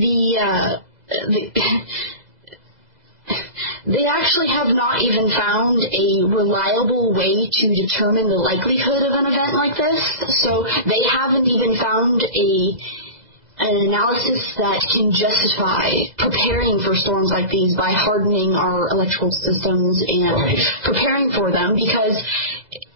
they actually have not even found a reliable way to determine the likelihood of an event like this. So they haven't even found an analysis that can justify preparing for storms like these by hardening our electrical systems and preparing for them, because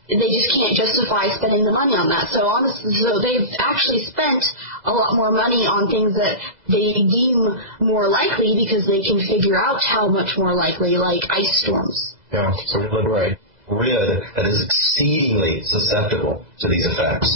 they just can't justify spending the money on that. So they've actually spent a lot more money on things that they deem more likely because they can figure out how much more likely, like ice storms. Yeah, so we live right grid that is exceedingly susceptible to these effects.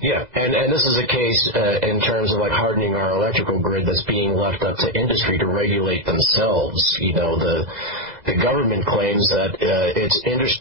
Yeah, and this is a case in terms of like hardening our electrical grid that's being left up to industry to regulate themselves. You know, the government claims that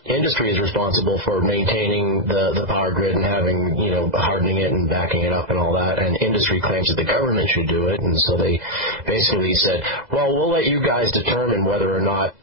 industry is responsible for maintaining the power grid and having, you know, hardening it and backing it up and all that, and industry claims that the government should do it, and so they basically said, well, we'll let you guys determine whether or not,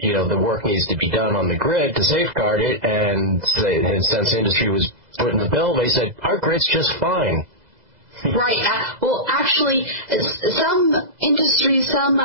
you know, the work needs to be done on the grid to safeguard it, and since industry was footing the bill, they said, our grid's just fine. Right. Well, actually, some industries, some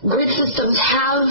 grid systems have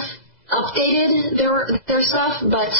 updated their stuff, but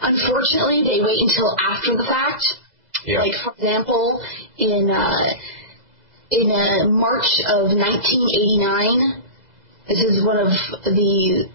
unfortunately, they wait until after the fact. Yeah. Like, for example, in March of 1989, this is one of the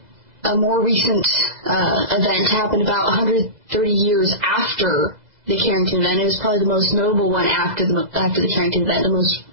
more recent event happened about 130 years after the Carrington event. It was probably the most notable one after the Carrington event, the most,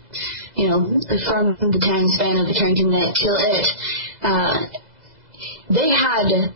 you know, from the time span of the Carrington event till it. They had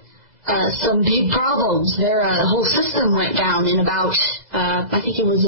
some big problems. Their whole system went down in about, I think it was,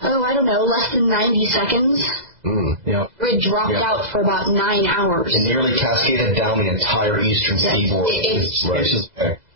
less than 90 seconds. Yeah. Grid dropped out for about 9 hours. It nearly cascaded down the entire eastern seaboard.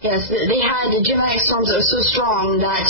Yes, they had the Gemini storms that were so strong that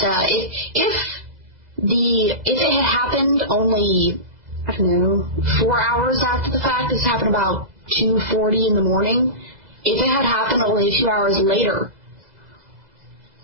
if it had happened only, 4 hours after the fact, this happened about 2:40 in the morning. If it had happened only 2 hours later,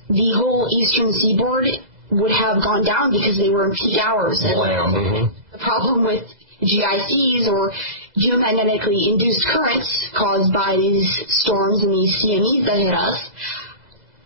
the whole eastern seaboard would have gone down because they were in peak hours. And the problem with GICs, or geomagnetically induced currents caused by these storms and these CMEs that hit us,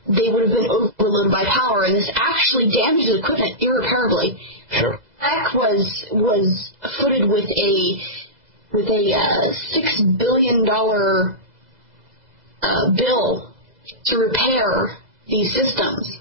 they would have been overloaded by power, and this actually damaged the equipment irreparably. Sure. Tech was footed with a $6 billion bill to repair these systems,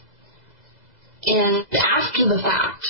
and after the fact,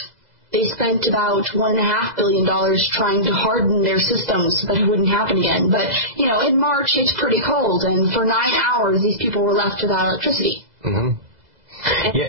they spent about $1.5 billion trying to harden their systems so that it wouldn't happen again. But, you know, in March, it's pretty cold, and for 9 hours, these people were left without electricity. Yeah.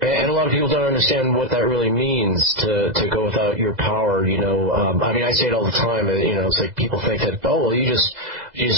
And a lot of people don't understand what that really means to go without your power. You know, I mean, I say it all the time. You know, it's like people think that, oh, well, you just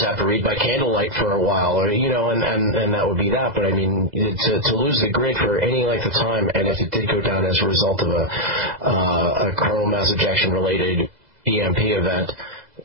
have to read by candlelight for a while, or you know, and that would be that. But I mean, to lose the grid for any length of time, and if it did go down as a result of a coronal mass ejection related EMP event,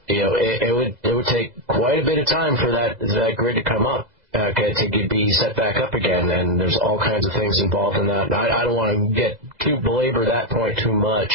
you know, it would take quite a bit of time for that grid to come up. To be set back up again, and there's all kinds of things involved in that. I don't want to belabor that point too much,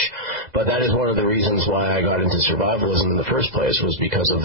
but that is one of the reasons why I got into survivalism in the first place, was because of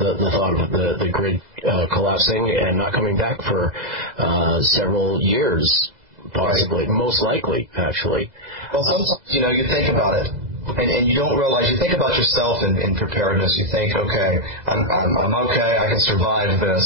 the thought of the grid collapsing and not coming back for several years, possibly, most likely, actually. Well, sometimes, you know, you think about it, and you don't realize, you think about yourself in preparedness. You think, okay, I'm okay, I can survive this.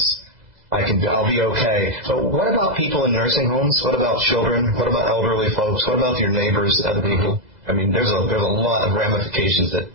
I'll be okay. But what about people in nursing homes? What about children? What about elderly folks? What about your neighbors, other people? I mean, there's a lot of ramifications that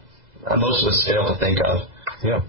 most of us fail to think of. Yeah.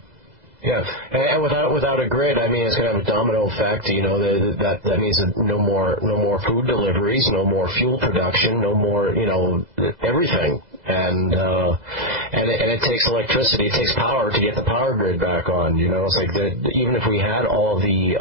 Yeah, and without a grid, I mean, it's going to have a domino effect. You know, that means that no more food deliveries, no more fuel production, no more, you know, everything. And it takes electricity, it takes power to get the power grid back on. You know, it's like even if we had all the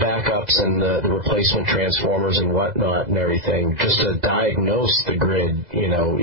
backups and the replacement transformers and whatnot and everything, just to diagnose the grid, you know,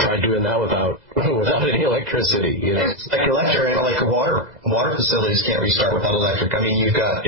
try doing that without any electricity. You know, it's like electric, like water facilities can't restart without electric. I mean, you've got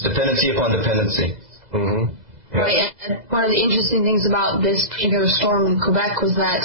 dependency upon dependency. Mm-hmm. Yeah. Right, and one of the interesting things about this particular storm in Quebec was that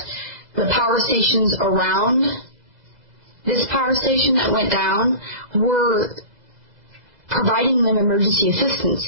the power stations around this power station that went down were providing them emergency assistance.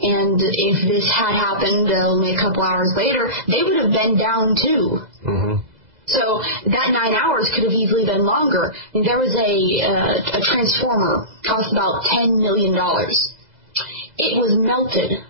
And if this had happened only a couple hours later, they would have been down too. Mm-hmm. So that 9 hours could have easily been longer. I mean, there was a transformer, cost about $10 million. It was melted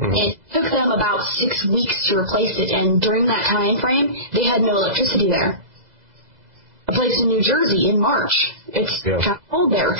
And it took them about 6 weeks to replace it, and during that time frame, they had no electricity there. A place in New Jersey in March. It's kind of cold there.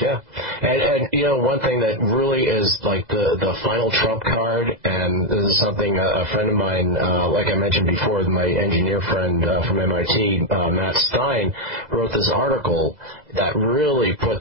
Yeah. And you know, one thing that really is like the final trump card, and this is something a friend of mine, like I mentioned before, my engineer friend from MIT, Matt Stein, wrote this article that really put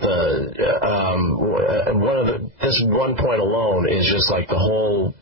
this one point alone is just like the whole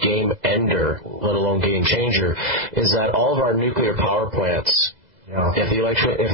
game ender, let alone game changer, is that all of our nuclear power plants, if the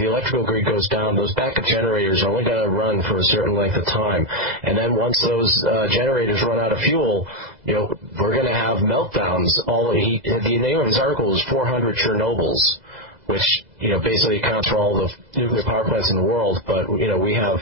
electrical grid goes down, those backup generators are only going to run for a certain length of time, and then once those generators run out of fuel, you know, we're going to have meltdowns. The name of his article is 400 Chernobyls, which, you know, basically accounts for all the nuclear power plants in the world. But you know, we have,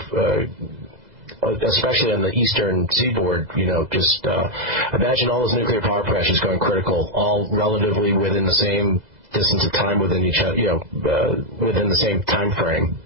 especially on the eastern seaboard, you know, just imagine all those nuclear power plants just going critical, all relatively within the same distance of time within each other, you know, within the same time frame.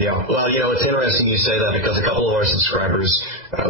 Yeah, well, you know, it's interesting you say that because a couple of our subscribers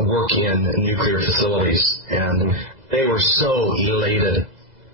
work in nuclear facilities, and they were so elated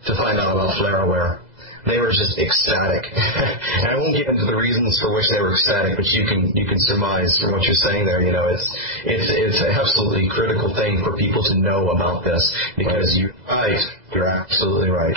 to find out about FlareAware. They were just ecstatic. And I won't get into the reasons for which they were ecstatic, but you can surmise from what you're saying there. You know, it's an absolutely critical thing for people to know about this, because you're absolutely right.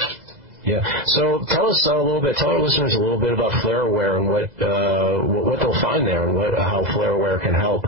Yeah. So tell us a little bit. Tell our listeners a little bit about FlareAware and what they'll find there, and how FlareAware can help.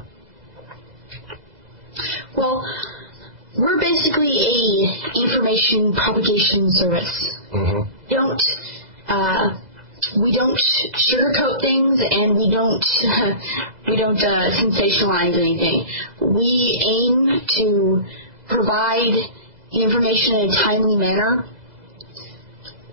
Well, we're basically a information propagation service. Mm-hmm. We don't sugarcoat things, and we don't sensationalize anything. We aim to provide the information in a timely manner.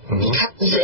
Because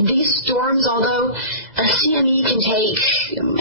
these storms, although a CME can take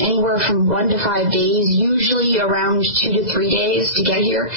anywhere from 1 to 5 days, usually around 2 to 3 days to get here,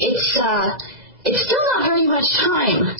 it's still not very much time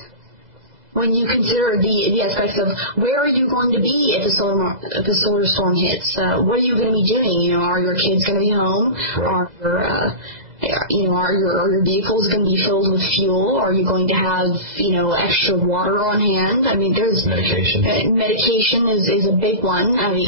when you consider the aspects of where are you going to be if the solar storm hits. What are you going to be doing? You know, are your kids going to be home? Right. Are your vehicles going to be filled with fuel? Are you going to have, you know, extra water on hand? I mean, there's medication. Medication is a big one. I mean,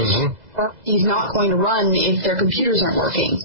he's not going to run if their computers aren't working.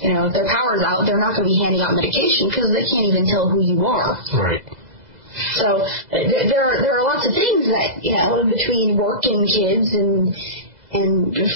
You know, if their power's out, they're not going to be handing out medication because they can't even tell who you are. Right. So there are lots of things that, you know, between work and kids and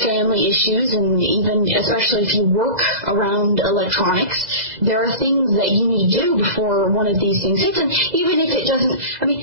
family issues, and even especially if you work around electronics, there are things that you need to do before one of these things hits. And even if it doesn't, I mean,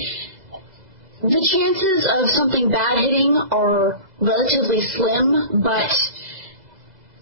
the chances of something bad hitting are relatively slim, but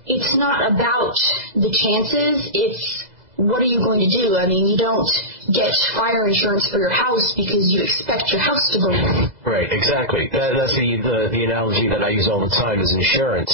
it's not about the chances, it's what are you going to do? I mean, you don't get fire insurance for your house because you expect your house to burn. Right, exactly. That's the analogy that I use all the time is insurance.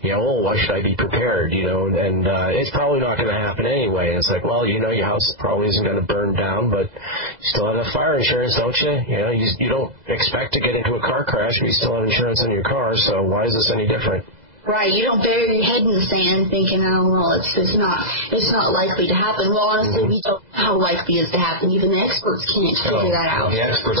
You know, why should I be prepared? You know, and it's probably not going to happen anyway. And it's like, well, you know, your house probably isn't going to burn down, but you still have fire insurance, don't you? You know, you don't expect to get into a car crash, but you still have insurance on your car, so why is this any different? Right, you don't bury your head in the sand thinking, oh, well, it's not likely to happen. Well, honestly, we don't know how likely it is to happen. Even the experts can't figure that out. The experts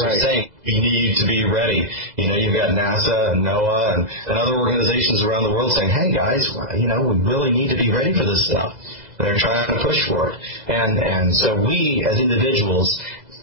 are saying you need to be ready. You know, you've got NASA and NOAA and other organizations around the world saying, hey, guys, you know, we really need to be ready for this stuff. They're trying to push for it. And so we, as individuals,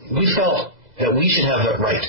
we felt that we should have that right.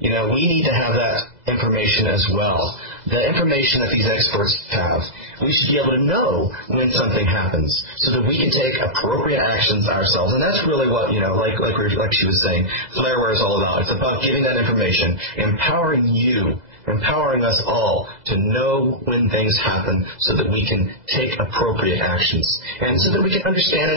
You know, we need to have that information as well. The information that these experts have, we should be able to know when something happens so that we can take appropriate actions ourselves. And that's really what, you know, like she was saying, FlareAware is all about. It's about giving that information, empowering you, empowering us all to know when things happen so that we can take appropriate actions. And so that we can understand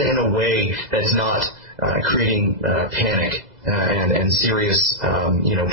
it in a way that's not creating panic and serious,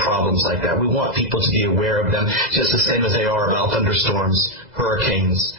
problems like that. We want people to be aware of them just the same as they are about thunderstorms, hurricanes,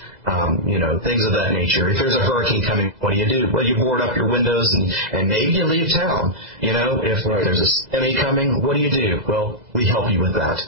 things of that nature. If there's a hurricane coming, what do you do? Well, you board up your windows and maybe you leave town. You know, if there's a semi coming, what do you do? Well, we help you with that.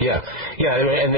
Yeah, and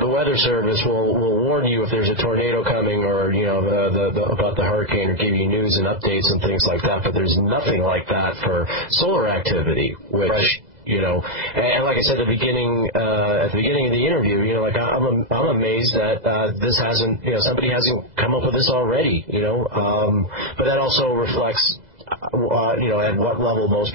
the Weather Service will warn you if there's a tornado coming, or about the hurricane, or give you news and updates and things like that. But there's nothing like that for solar activity, which and like I said at the beginning of the interview, I'm amazed that this hasn't somebody hasn't come up with this already. But that also reflects at what level most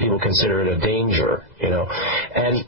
people consider it a danger. And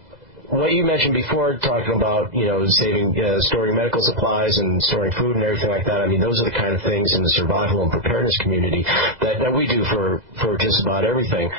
what you mentioned before, talking about, saving, storing medical supplies and storing food and everything like that, I mean, those are the kind of things in the survival and preparedness community that we do for just about everything.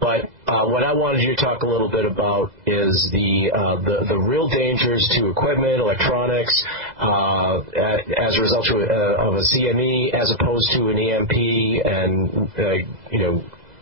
But what I wanted you to talk a little bit about is the real dangers to equipment, electronics, as a result of a CME as opposed to an EMP, and,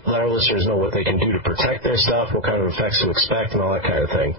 let our listeners know what they can do to protect their stuff, what kind of effects to expect, and all that kind of thing.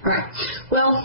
Right. Well,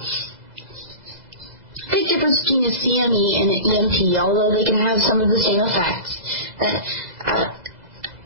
big difference between a CME and an EMP, although they can have some of the same effects.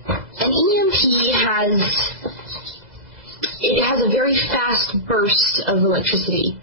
An EMP has a very fast burst of electricity.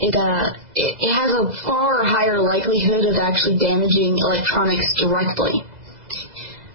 It has a far higher likelihood of actually damaging electronics directly.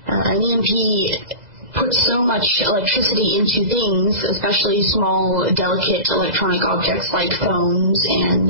An EMP puts so much electricity into things, especially small, delicate electronic objects like phones and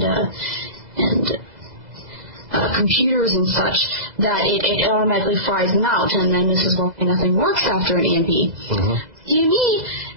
computers and such, that it automatically fries them out, and then this is why nothing works after an EMP. Mm-hmm. CME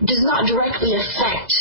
does not directly affect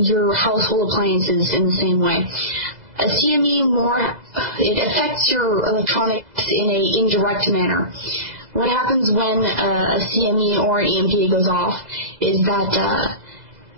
your household appliances in the same way. A CME it affects your electronics in an indirect manner. What happens when a CME or an EMP goes off is that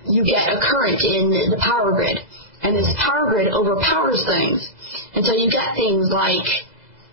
you get a current in the power grid, and this power grid overpowers things. And so you get things like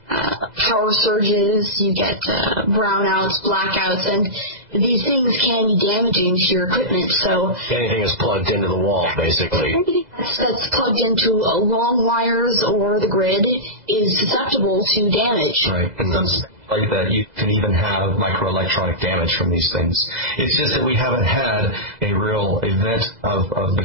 power surges, you get brownouts, blackouts, and these things can be damaging to your equipment. So anything that's plugged into the wall, basically. Anything that's plugged into long wires or the grid is susceptible to damage. Right. And those like that, you can even have microelectronic damage from these things. It's just that we haven't had a real event of the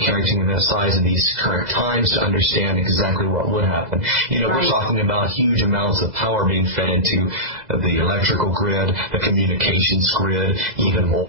Carrington event size in these current times to understand exactly what would happen. We're talking about huge amounts of power being fed into the electrical grid, the communications grid, even more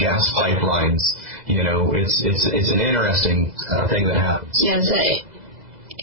gas pipelines. It's an interesting thing that happens. Yes.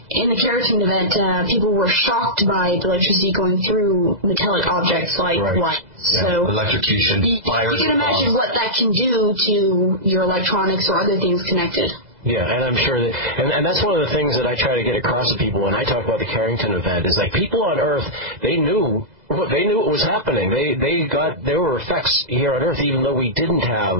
In the Carrington event, people were shocked by the electricity going through metallic objects like lights. So electrocution, fires. You can imagine what that can do to your electronics or other things connected. Yeah, and I'm sure that, and that's one of the things that I try to get across to people when I talk about the Carrington event is like people on Earth, they knew what was happening. There were effects here on Earth, even though we didn't have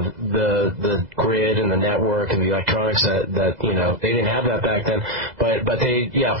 the grid and the network and the electronics that they didn't have that back then. But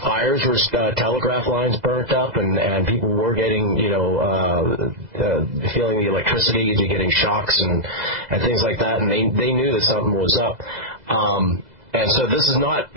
fires were telegraph lines burnt up, and people were getting feeling the electricity, getting shocks and things like that, and they knew that something was up. And so this is not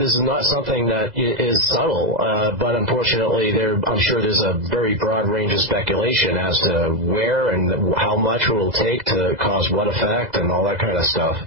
something that is subtle, but unfortunately, I'm sure there's a very broad range of speculation as to where and how much it will take to cause what effect and all that kind of stuff.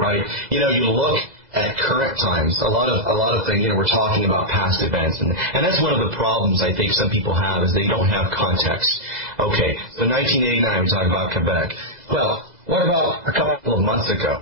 Right. You look at current times. A lot of things. We're talking about past events, and that's one of the problems I think some people have is they don't have context. Okay, so 1989, we're talking about Quebec. Well, what about a couple of months ago?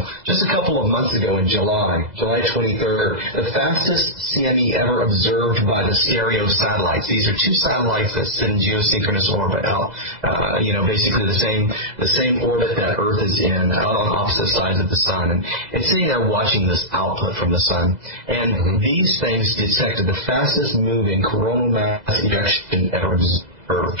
Just a couple of months ago in July 23rd, the fastest CME ever observed by the stereo satellites. These are two satellites that sit in geosynchronous orbit out, basically the same orbit that Earth is in, out on opposite sides of the sun. And it's sitting there watching this output from the sun. And these things detected the fastest moving coronal mass ejection ever observed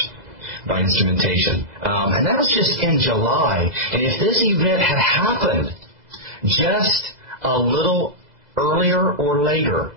by instrumentation. And that was just in July. And if this event had happened just a little earlier or later,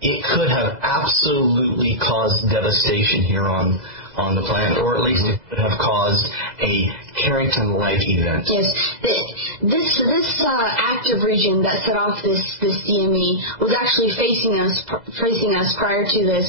it could have absolutely caused devastation here on the planet, or at least it could have caused a Carrington-like event. Yes, this active region that set off this CME was actually facing us prior to this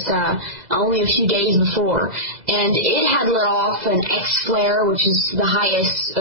only a few days before, and it had let off an X flare, which is the highest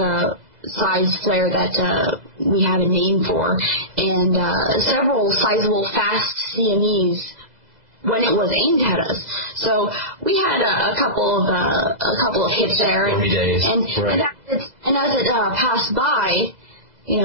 size flare that we have a name for, and several sizable fast CMEs when it was aimed at us. So we had a couple of hits there, and as it passed by,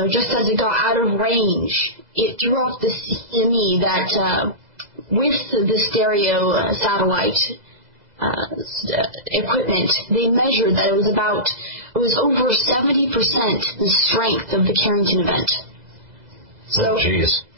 just as it got out of range, it threw off the CME that with the stereo satellite equipment, they measured that it was over 70% the strength of the Carrington event. So,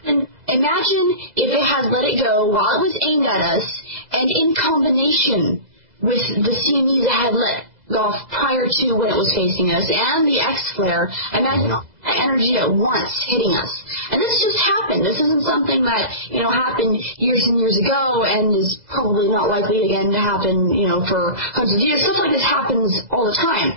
and imagine if it had let it go while it was aimed at us, and in combination with the CMEs that had let go prior to when it was facing us, and the X-flare, imagine all that energy at once hitting us. And this just happened. This isn't something that, happened years and years ago and is probably not likely again to happen, for hundreds of years. Stuff like this happens all the time.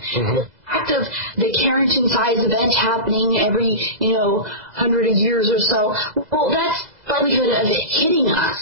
The fact of the Carrington-size event happening every, 100 years or so, well, that's the likelihood of it hitting us.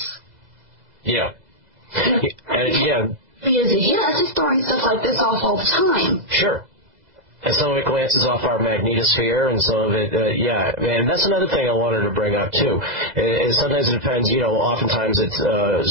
Yeah. That's just throwing stuff like this off all the time. Sure. And some of it glances off our magnetosphere, and some of it, and that's another thing I wanted to bring up, too. Sometimes it depends, oftentimes it's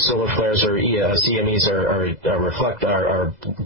solar flares or CMEs are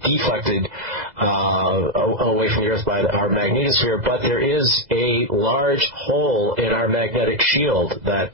deflected away from the Earth by our magnetosphere, but there is a large hole in our magnetic shield that,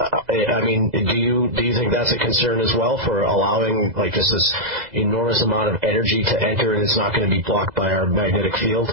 do you think that's a concern as well for allowing just this enormous amount of energy to enter and it's not going to be blocked by our magnetic field?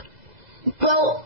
Well,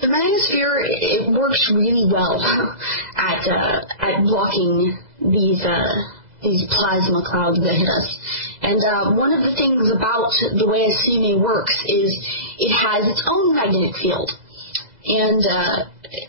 the magnetosphere, it works really well at blocking these plasma clouds that hit us. And one of the things about the way a CME works is it has its own magnetic field. And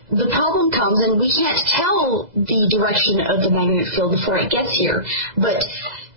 the problem comes, and we can't tell the direction of the magnetic field before it gets here, but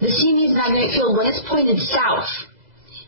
the CME's magnetic field, when it's pointed south,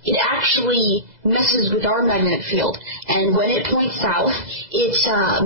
it actually messes with our magnetic field. And when it points south, it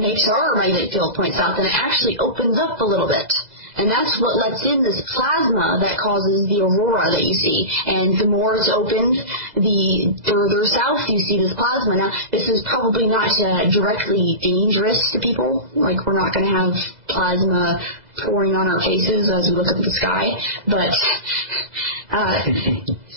makes our magnetic field point south, and it actually opens up a little bit. And that's what lets in this plasma that causes the aurora that you see. And the more it's opened, the further south you see this plasma. Now, this is probably not directly dangerous to people. Like, we're not going to have plasma pouring on our faces as we look up at the sky. But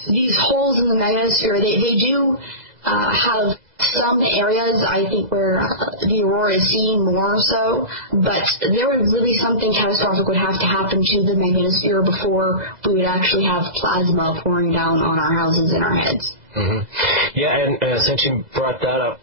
these holes in the magnetosphere, they do have some areas, I think, where the aurora is seen more so, but there would really something catastrophic would have to happen to the magnetosphere before we would actually have plasma pouring down on our houses and our heads. Yeah, and since you brought that up,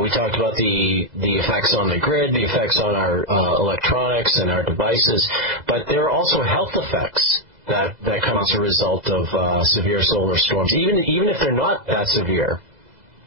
we talked about the effects on the grid, the effects on our electronics and our devices, but there are also health effects that come as a result of severe solar storms, even if they're not that severe.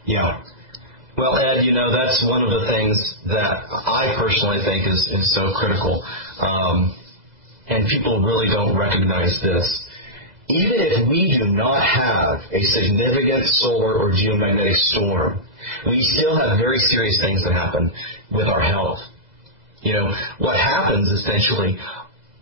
Yeah. Well, Ed, that's one of the things that I personally think is so critical. And people really don't recognize this. Even if we do not have a significant solar or geomagnetic storm, we still have very serious things that happen with our health. What happens essentially,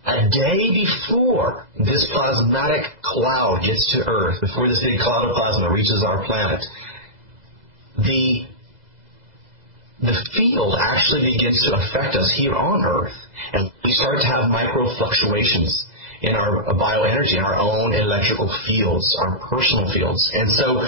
a day before this plasmatic cloud gets to Earth, before this big cloud of plasma reaches our planet, the field actually begins to affect us here on Earth, and we start to have micro fluctuations in our bioenergy, in our own electrical fields, our personal fields. And so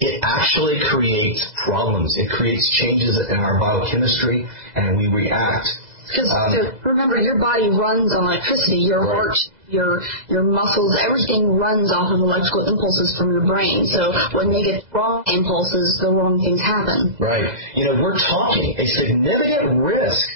it actually creates problems. It creates changes in our biochemistry, and we react. Because remember, your body runs on electricity. Your heart, your muscles, everything runs off of electrical impulses from your brain. So when they get wrong impulses, the wrong things happen. Right. We're talking a significant risk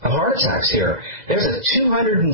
of heart attacks here. There's a 210%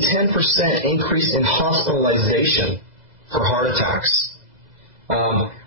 increase in hospitalization for heart attacks.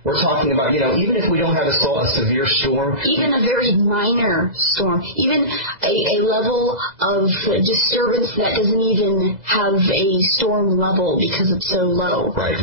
We're talking about, even if we don't have a severe storm. Even a very minor storm. Even a level of disturbance that doesn't even have a storm level because it's so low. Right.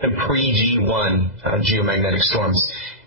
The pre-G1 geomagnetic storms,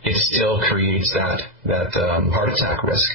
it still creates that heart attack risk.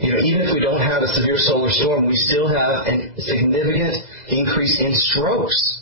Even if we don't have a severe solar storm, we still have a significant increase in strokes.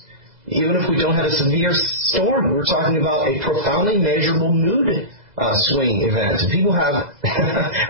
Even if we don't have a severe storm, we're talking about a profoundly measurable mood swing events. People have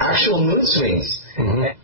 actual mood swings.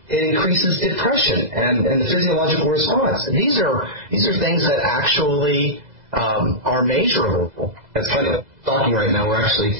It increases depression and the physiological response. These are things that actually are measurable. It's funny that we're talking right now. We're actually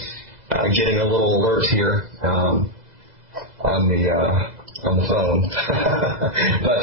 getting a little alert here on the phone. But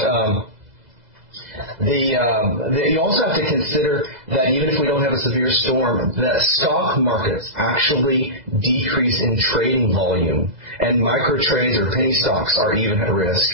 you also have to consider that even if we don't have a severe storm, that stock markets actually decrease in trading volume, and micro trades or penny stocks are even at risk.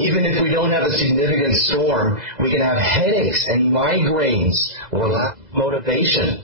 Even if we don't have a significant storm, we can have headaches and migraines or lack of motivation.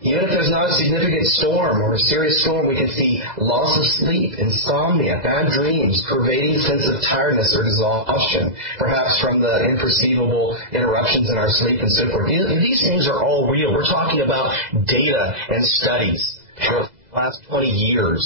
Even if there's not a significant storm or a serious storm, we can see loss of sleep, insomnia, bad dreams, pervading sense of tiredness or exhaustion, perhaps from the imperceivable interruptions in our sleep and so forth. These things are all real. We're talking about data and studies for the last 20 years.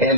And,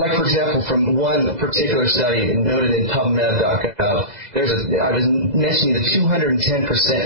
like, for example, from one particular study noted in PubMed.gov, I was mentioning the 210%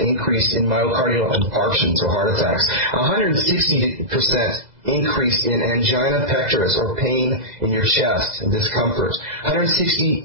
increase in myocardial infarctions or heart attacks, 160% increase in angina pectoris or pain in your chest and discomfort, 160%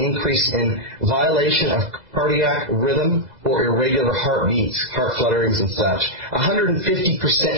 increase in violation of cardiac rhythm or irregular heartbeats, heart flutterings and such, 150%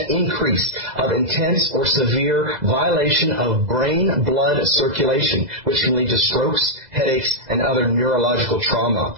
increase of intense or severe violation of brain-blood circulation, which can lead to strokes, headaches, and other neurological trauma.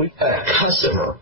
We had a customer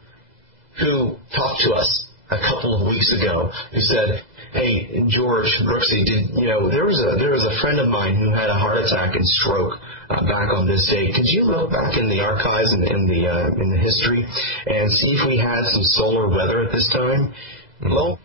who talked to us a couple of weeks ago who said, "Hey, George, Brooksy, there was a friend of mine who had a heart attack and stroke back on this date. Could you look back in the archives and in the history and see if we had some solar weather at this time?" Well,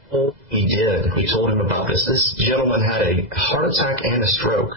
we did. We told him about this. This gentleman had a heart attack and a stroke.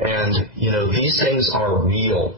And, these things are real.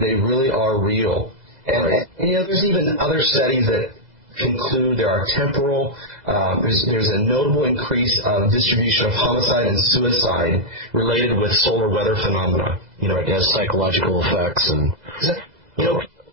They really are real. And there's even other studies that conclude there are temporal, there's a notable increase of distribution of homicide and suicide related with solar weather phenomena. It has psychological effects. And,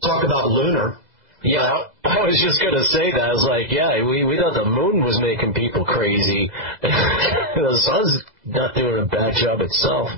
talk about lunar. Yeah, I was just going to say that. I was like, we thought the moon was making people crazy. The sun's not doing a bad job itself.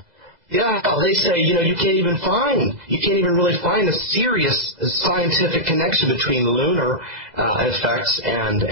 Yeah, they say, you can't even really find a serious scientific connection between lunar effects and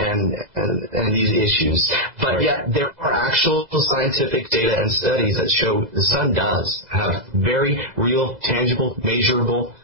these issues. But yet there are actual scientific data and studies that show the sun does have very real, tangible, measurable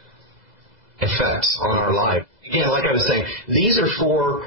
effects on our life. Again, like I was saying, these are for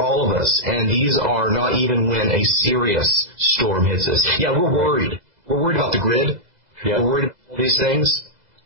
all of us, and these are not even when a serious storm hits us. Yeah, we're worried. We're worried about the grid. Yeah. We're worried about these things.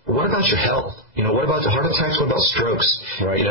But what about your health? What about the heart attacks? What about strokes? Right.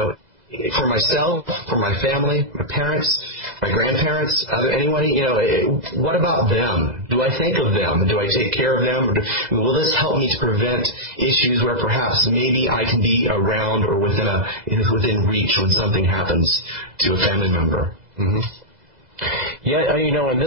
For myself, for my family, my parents, my grandparents, anyone, what about them? Do I think of them? Do I take care of them? Will this help me to prevent issues where perhaps maybe I can be around or within reach when something happens to a family member? Yeah, and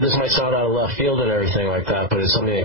this might sound out of left field and everything like that, but it's something that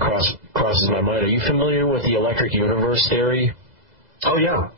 crosses my mind. Are you familiar with the electric universe theory? Oh, yeah.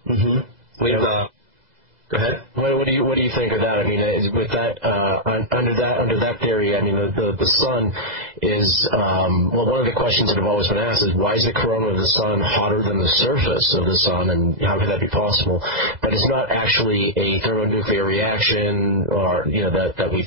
Go ahead. What do you think of that? I mean, with that under that theory, I mean, the sun is one of the questions that have always been asked is why is the corona of the sun hotter than the surface of the sun, and how could that be possible? But it's not actually a thermonuclear reaction, or that we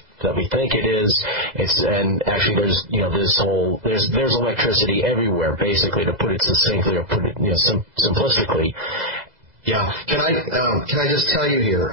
think it is. And actually, there's electricity everywhere, basically, to put it succinctly or put it simplistically. Yeah. Can I just tell you here?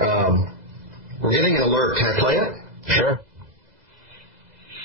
We're getting an alert. Can I play it? Sure.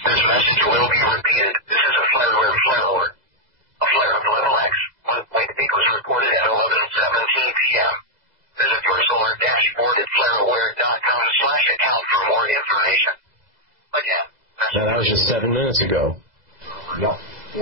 This message will be repeated. This is a flare alert. A flare of level X 1.8 was reported at 11:17 p.m. Visit your solar dashboard at flareaware.com/account for more information. Again. That was just 7 minutes ago. Yep.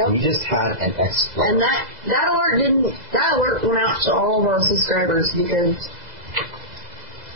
We just had an X-flare. And that alert went out to all of our subscribers because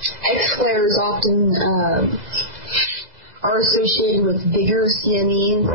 X-flares often are associated with bigger CMEs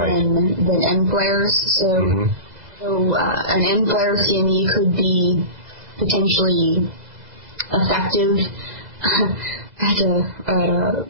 than M-flares. So an M-flare CME could be potentially effective at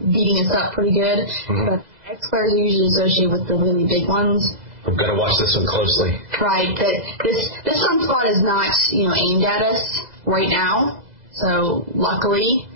beating us up pretty good. But X flares are usually associated with the really big ones. We've got to watch this one closely. Right, but this sunspot is not, aimed at us right now. So luckily,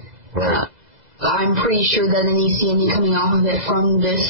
I'm pretty sure that any CME coming off of it from this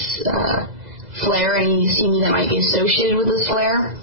flare, any CME that might be associated with this flare,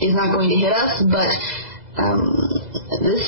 is not going to hit us. But this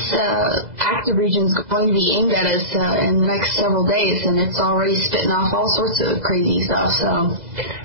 active region is going to be aimed at us in the next several days, and it's already spitting off all sorts of crazy stuff. So.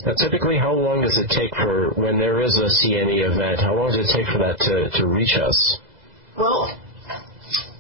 Now, typically, how long does it take for, when there is a CNE event, how long does it take for that to reach us? Well,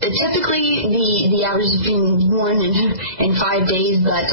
typically the average is between 1 and 5 days, but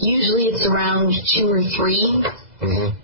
usually it's around 2 or 3. Mm-hmm.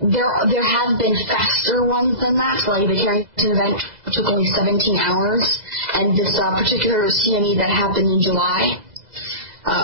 There have been faster ones than that. Like the Carrington event took only 17 hours, and this particular CME that happened in July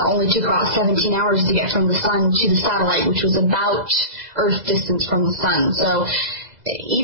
only took about 17 hours to get from the sun to the satellite, which was about Earth distance from the sun. So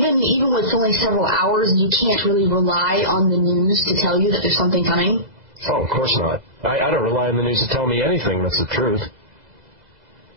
even with only several hours, you can't really rely on the news to tell you that there's something coming. Oh, of course not. I don't rely on the news to tell me anything that's the truth.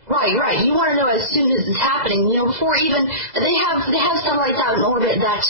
Right. You want to know as soon as it's happening. Before even they have satellites out in orbit that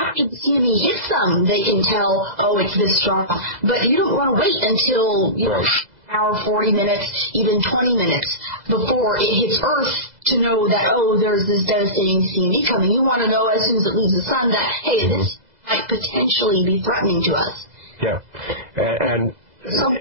after the CME hits them, they can tell, it's this strong. But you don't want to wait until an hour, 40 minutes, even 20 minutes before it hits Earth to know that there's this devastating CME coming. You want to know as soon as it leaves the sun that this might potentially be threatening to us. Yeah, and so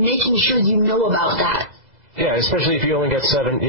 making sure you know about that. Yeah, especially if you only have 7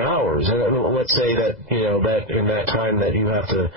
hours. Let's say that that in that time that you have to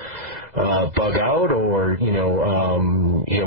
bug out or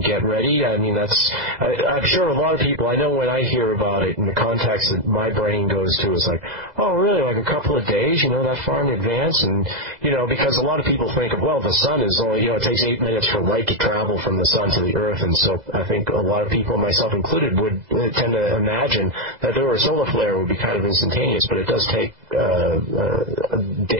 get ready. I mean, I'm sure a lot of people. I know when I hear about it in the context that my brain goes to is like, oh, really? Like a couple of days? That far in advance? And because a lot of people think of the sun is only it takes 8 minutes for light to travel from the sun to the Earth, and so I think a lot of people, myself included, would tend to imagine that a solar flare would be kind of instantaneous, but it does take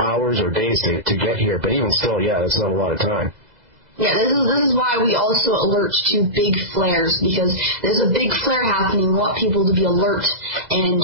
hours or days to get here. But even still, that's not a lot of time. Yeah, this is why we also alert to big flares, because there's a big flare happening. We want people to be alert and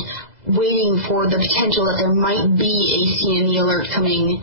waiting for the potential that there might be a CME alert coming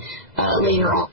later on.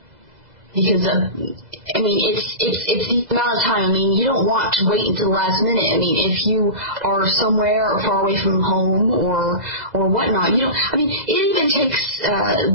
Because, it's the amount of time. You don't want to wait until the last minute. If you are somewhere or far away from home or whatnot, it even takes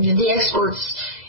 the experts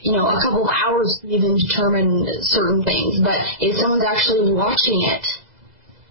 a couple of hours to even determine certain things. But if someone's actually watching it,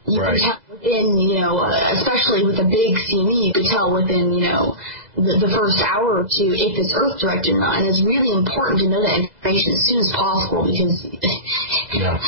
you can tell within, especially with a big CME, you can tell within, the first hour or two if it's Earth directed or not. And it's really important to know that information as soon as possible, because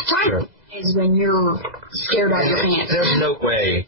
time is when you're scared out of your pants. There's no way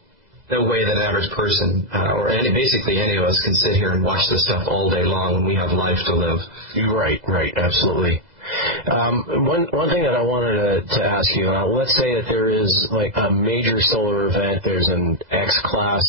that an average person or basically any of us can sit here and watch this stuff all day long when we have life to live. Right, absolutely. One thing that I wanted to ask you, let's say that there is like a major solar event, there's an X-class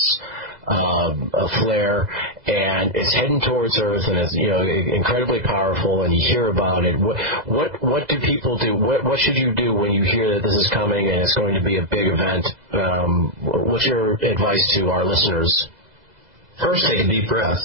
a flare, and it's heading towards Earth, and it's incredibly powerful, and you hear about it. What do people do? What should you do when you hear that this is coming and it's going to be a big event? What's your advice to our listeners? First, take a deep breath.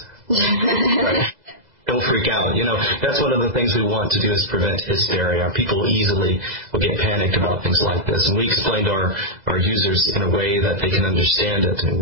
Don't freak out. That's one of the things we want to do is prevent hysteria. People easily will get panicked about things like this, and we explained our users in a way that they can understand it, and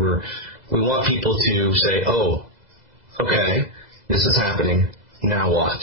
we want people to say, okay, this is happening, now what?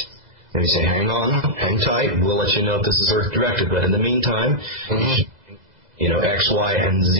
And we say, hang on, hang tight, we'll let you know if this is Earth-directed, but in the meantime, X, Y, and Z,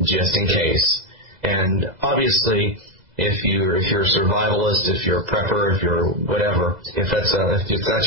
just in case. And obviously, if you're a survivalist, if you're a prepper, if you're whatever, if that's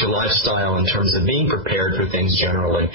your lifestyle in terms of being prepared for things generally,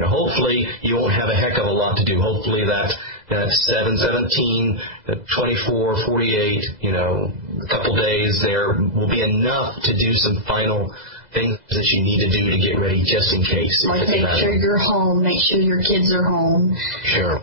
hopefully you won't have a heck of a lot to do. Hopefully that 7, 17, 24, 48, a couple days there will be enough to do some final things that you need to do to get ready just in case. Like make sure you're home, make sure your kids are home. Sure.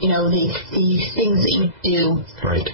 These things that you do. Right.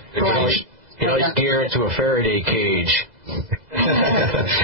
You gear into a Faraday cage.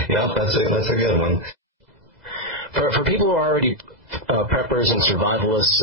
Yeah, that's a good one. For people who are already preppers and survivalists,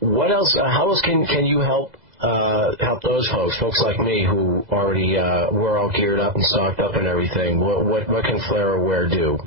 what else? How else can you help help those folks like me who already were all geared up and stocked up and everything? What can FlareAware do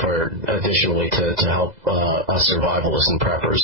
for additionally to help us survivalists and preppers?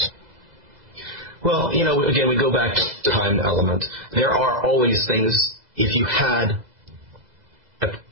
Well, again, we go back to the time element. There are always things, if you had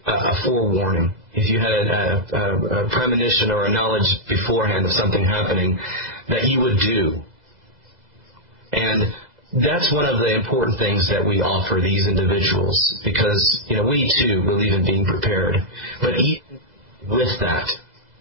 a forewarning, if you had a premonition or a knowledge beforehand of something happening, that you would do. And that's one of the important things that we offer these individuals, because, we too believe in being prepared. But even with that,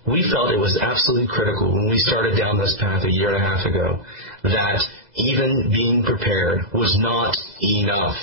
we felt it was absolutely critical when we started down this path a year and a half ago that even being prepared was not enough.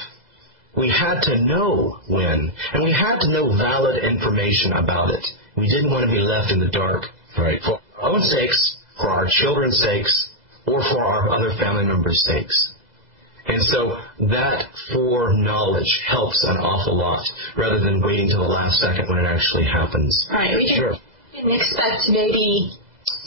We had to know when, and we had to know valid information about it. We didn't want to be left in the dark. Right. For our own sakes, for our children's sakes, or for our other family members' sakes. And so that foreknowledge helps an awful lot, rather than waiting till the last second when it actually happens. Right. We can expect maybe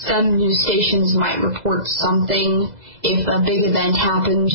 some news stations might report something if a big event happened.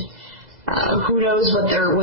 Who knows what their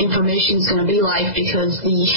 information is going to be like, because the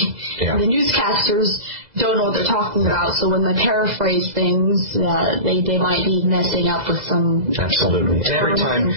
newscasters don't know what they're talking about. So when they paraphrase things, they might be messing up with some. Absolutely. And every time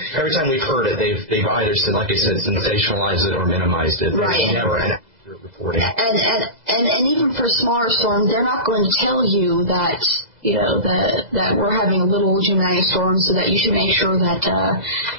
we've heard it, they've either said, like I said, sensationalized it or minimized it. Right. There's never an accurate reporting. And even for smaller storms, they're not going to tell you that. That we're having a little giant storm, so that you should make sure that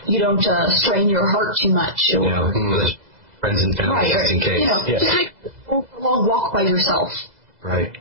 you don't strain your heart too much. Or, friends and family, just in case. Just take a long walk by yourself. Right.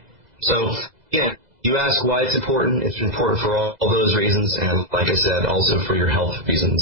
So, again, you ask why it's important. It's important for all those reasons, and like I said, also for your health reasons.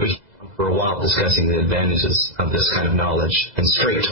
We for a while discussing the advantages of this kind of knowledge and straight.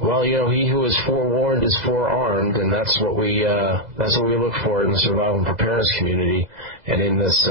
Well, he who is forewarned is forearmed, and that's what we look for in the survival and preparedness community, and in this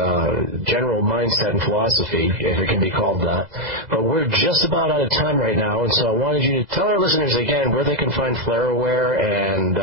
general mindset and philosophy, if it can be called that. But we're just about out of time right now, and so I wanted you to tell our listeners again where they can find FlareAware and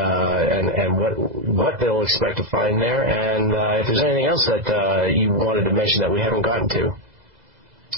what they'll expect to find there, and if there's anything else that you wanted to mention that we haven't gotten to.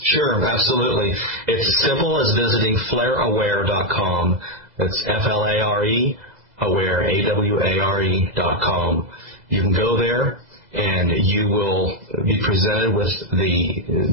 Sure, absolutely. It's as simple as visiting FlareAware.com. That's FLARE, aware, AWARE.com. You can go there, and you will be presented with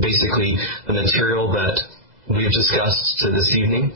basically the material that we've discussed this evening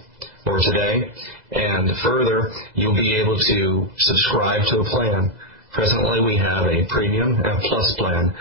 or today. And further, you'll be able to subscribe to a plan. Presently, we have a premium and a plus plan.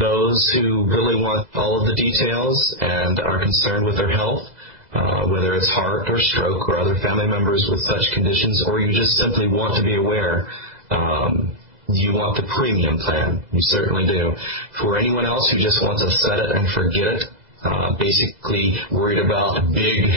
Those who really want all of the details and are concerned with their health, whether it's heart or stroke or other family members with such conditions, or you just simply want to be aware, you want the premium plan. You certainly do. For anyone else who just wants to set it and forget it, basically worried about big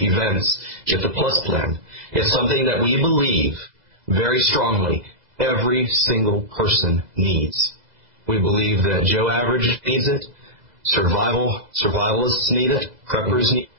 events, get the plus plan. It's something that we believe very strongly every single person needs. We believe that Joe Average needs it, survivalists need it, preppers need it,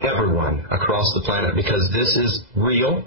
everyone across the planet, because this is real,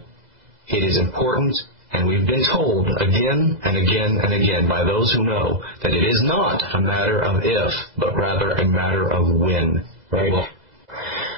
it is important, and we've been told again and again and again by those who know that it is not a matter of if, but rather a matter of when. Right.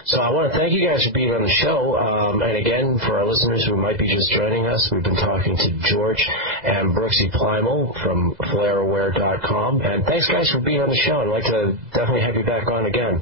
So I want to thank you guys for being on the show. And again, for our listeners who might be just joining us, we've been talking to George and Brooksy Plimal from FlareAware.com. And thanks, guys, for being on the show. I'd like to definitely have you back on again.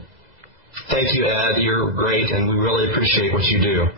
Thank you, Ed. You're great, and we really appreciate what you do.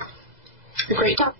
Great job.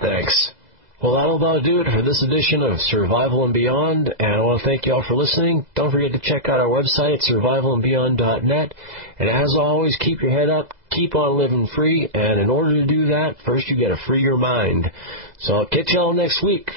Thanks. Well, that'll about do it for this edition of Survival and Beyond, and I want to thank you all for listening. Don't forget to check out our website at survivalandbeyond.net, and as always, keep your head up, keep on living free, and in order to do that, first you got to free your mind. So I'll catch y'all next week.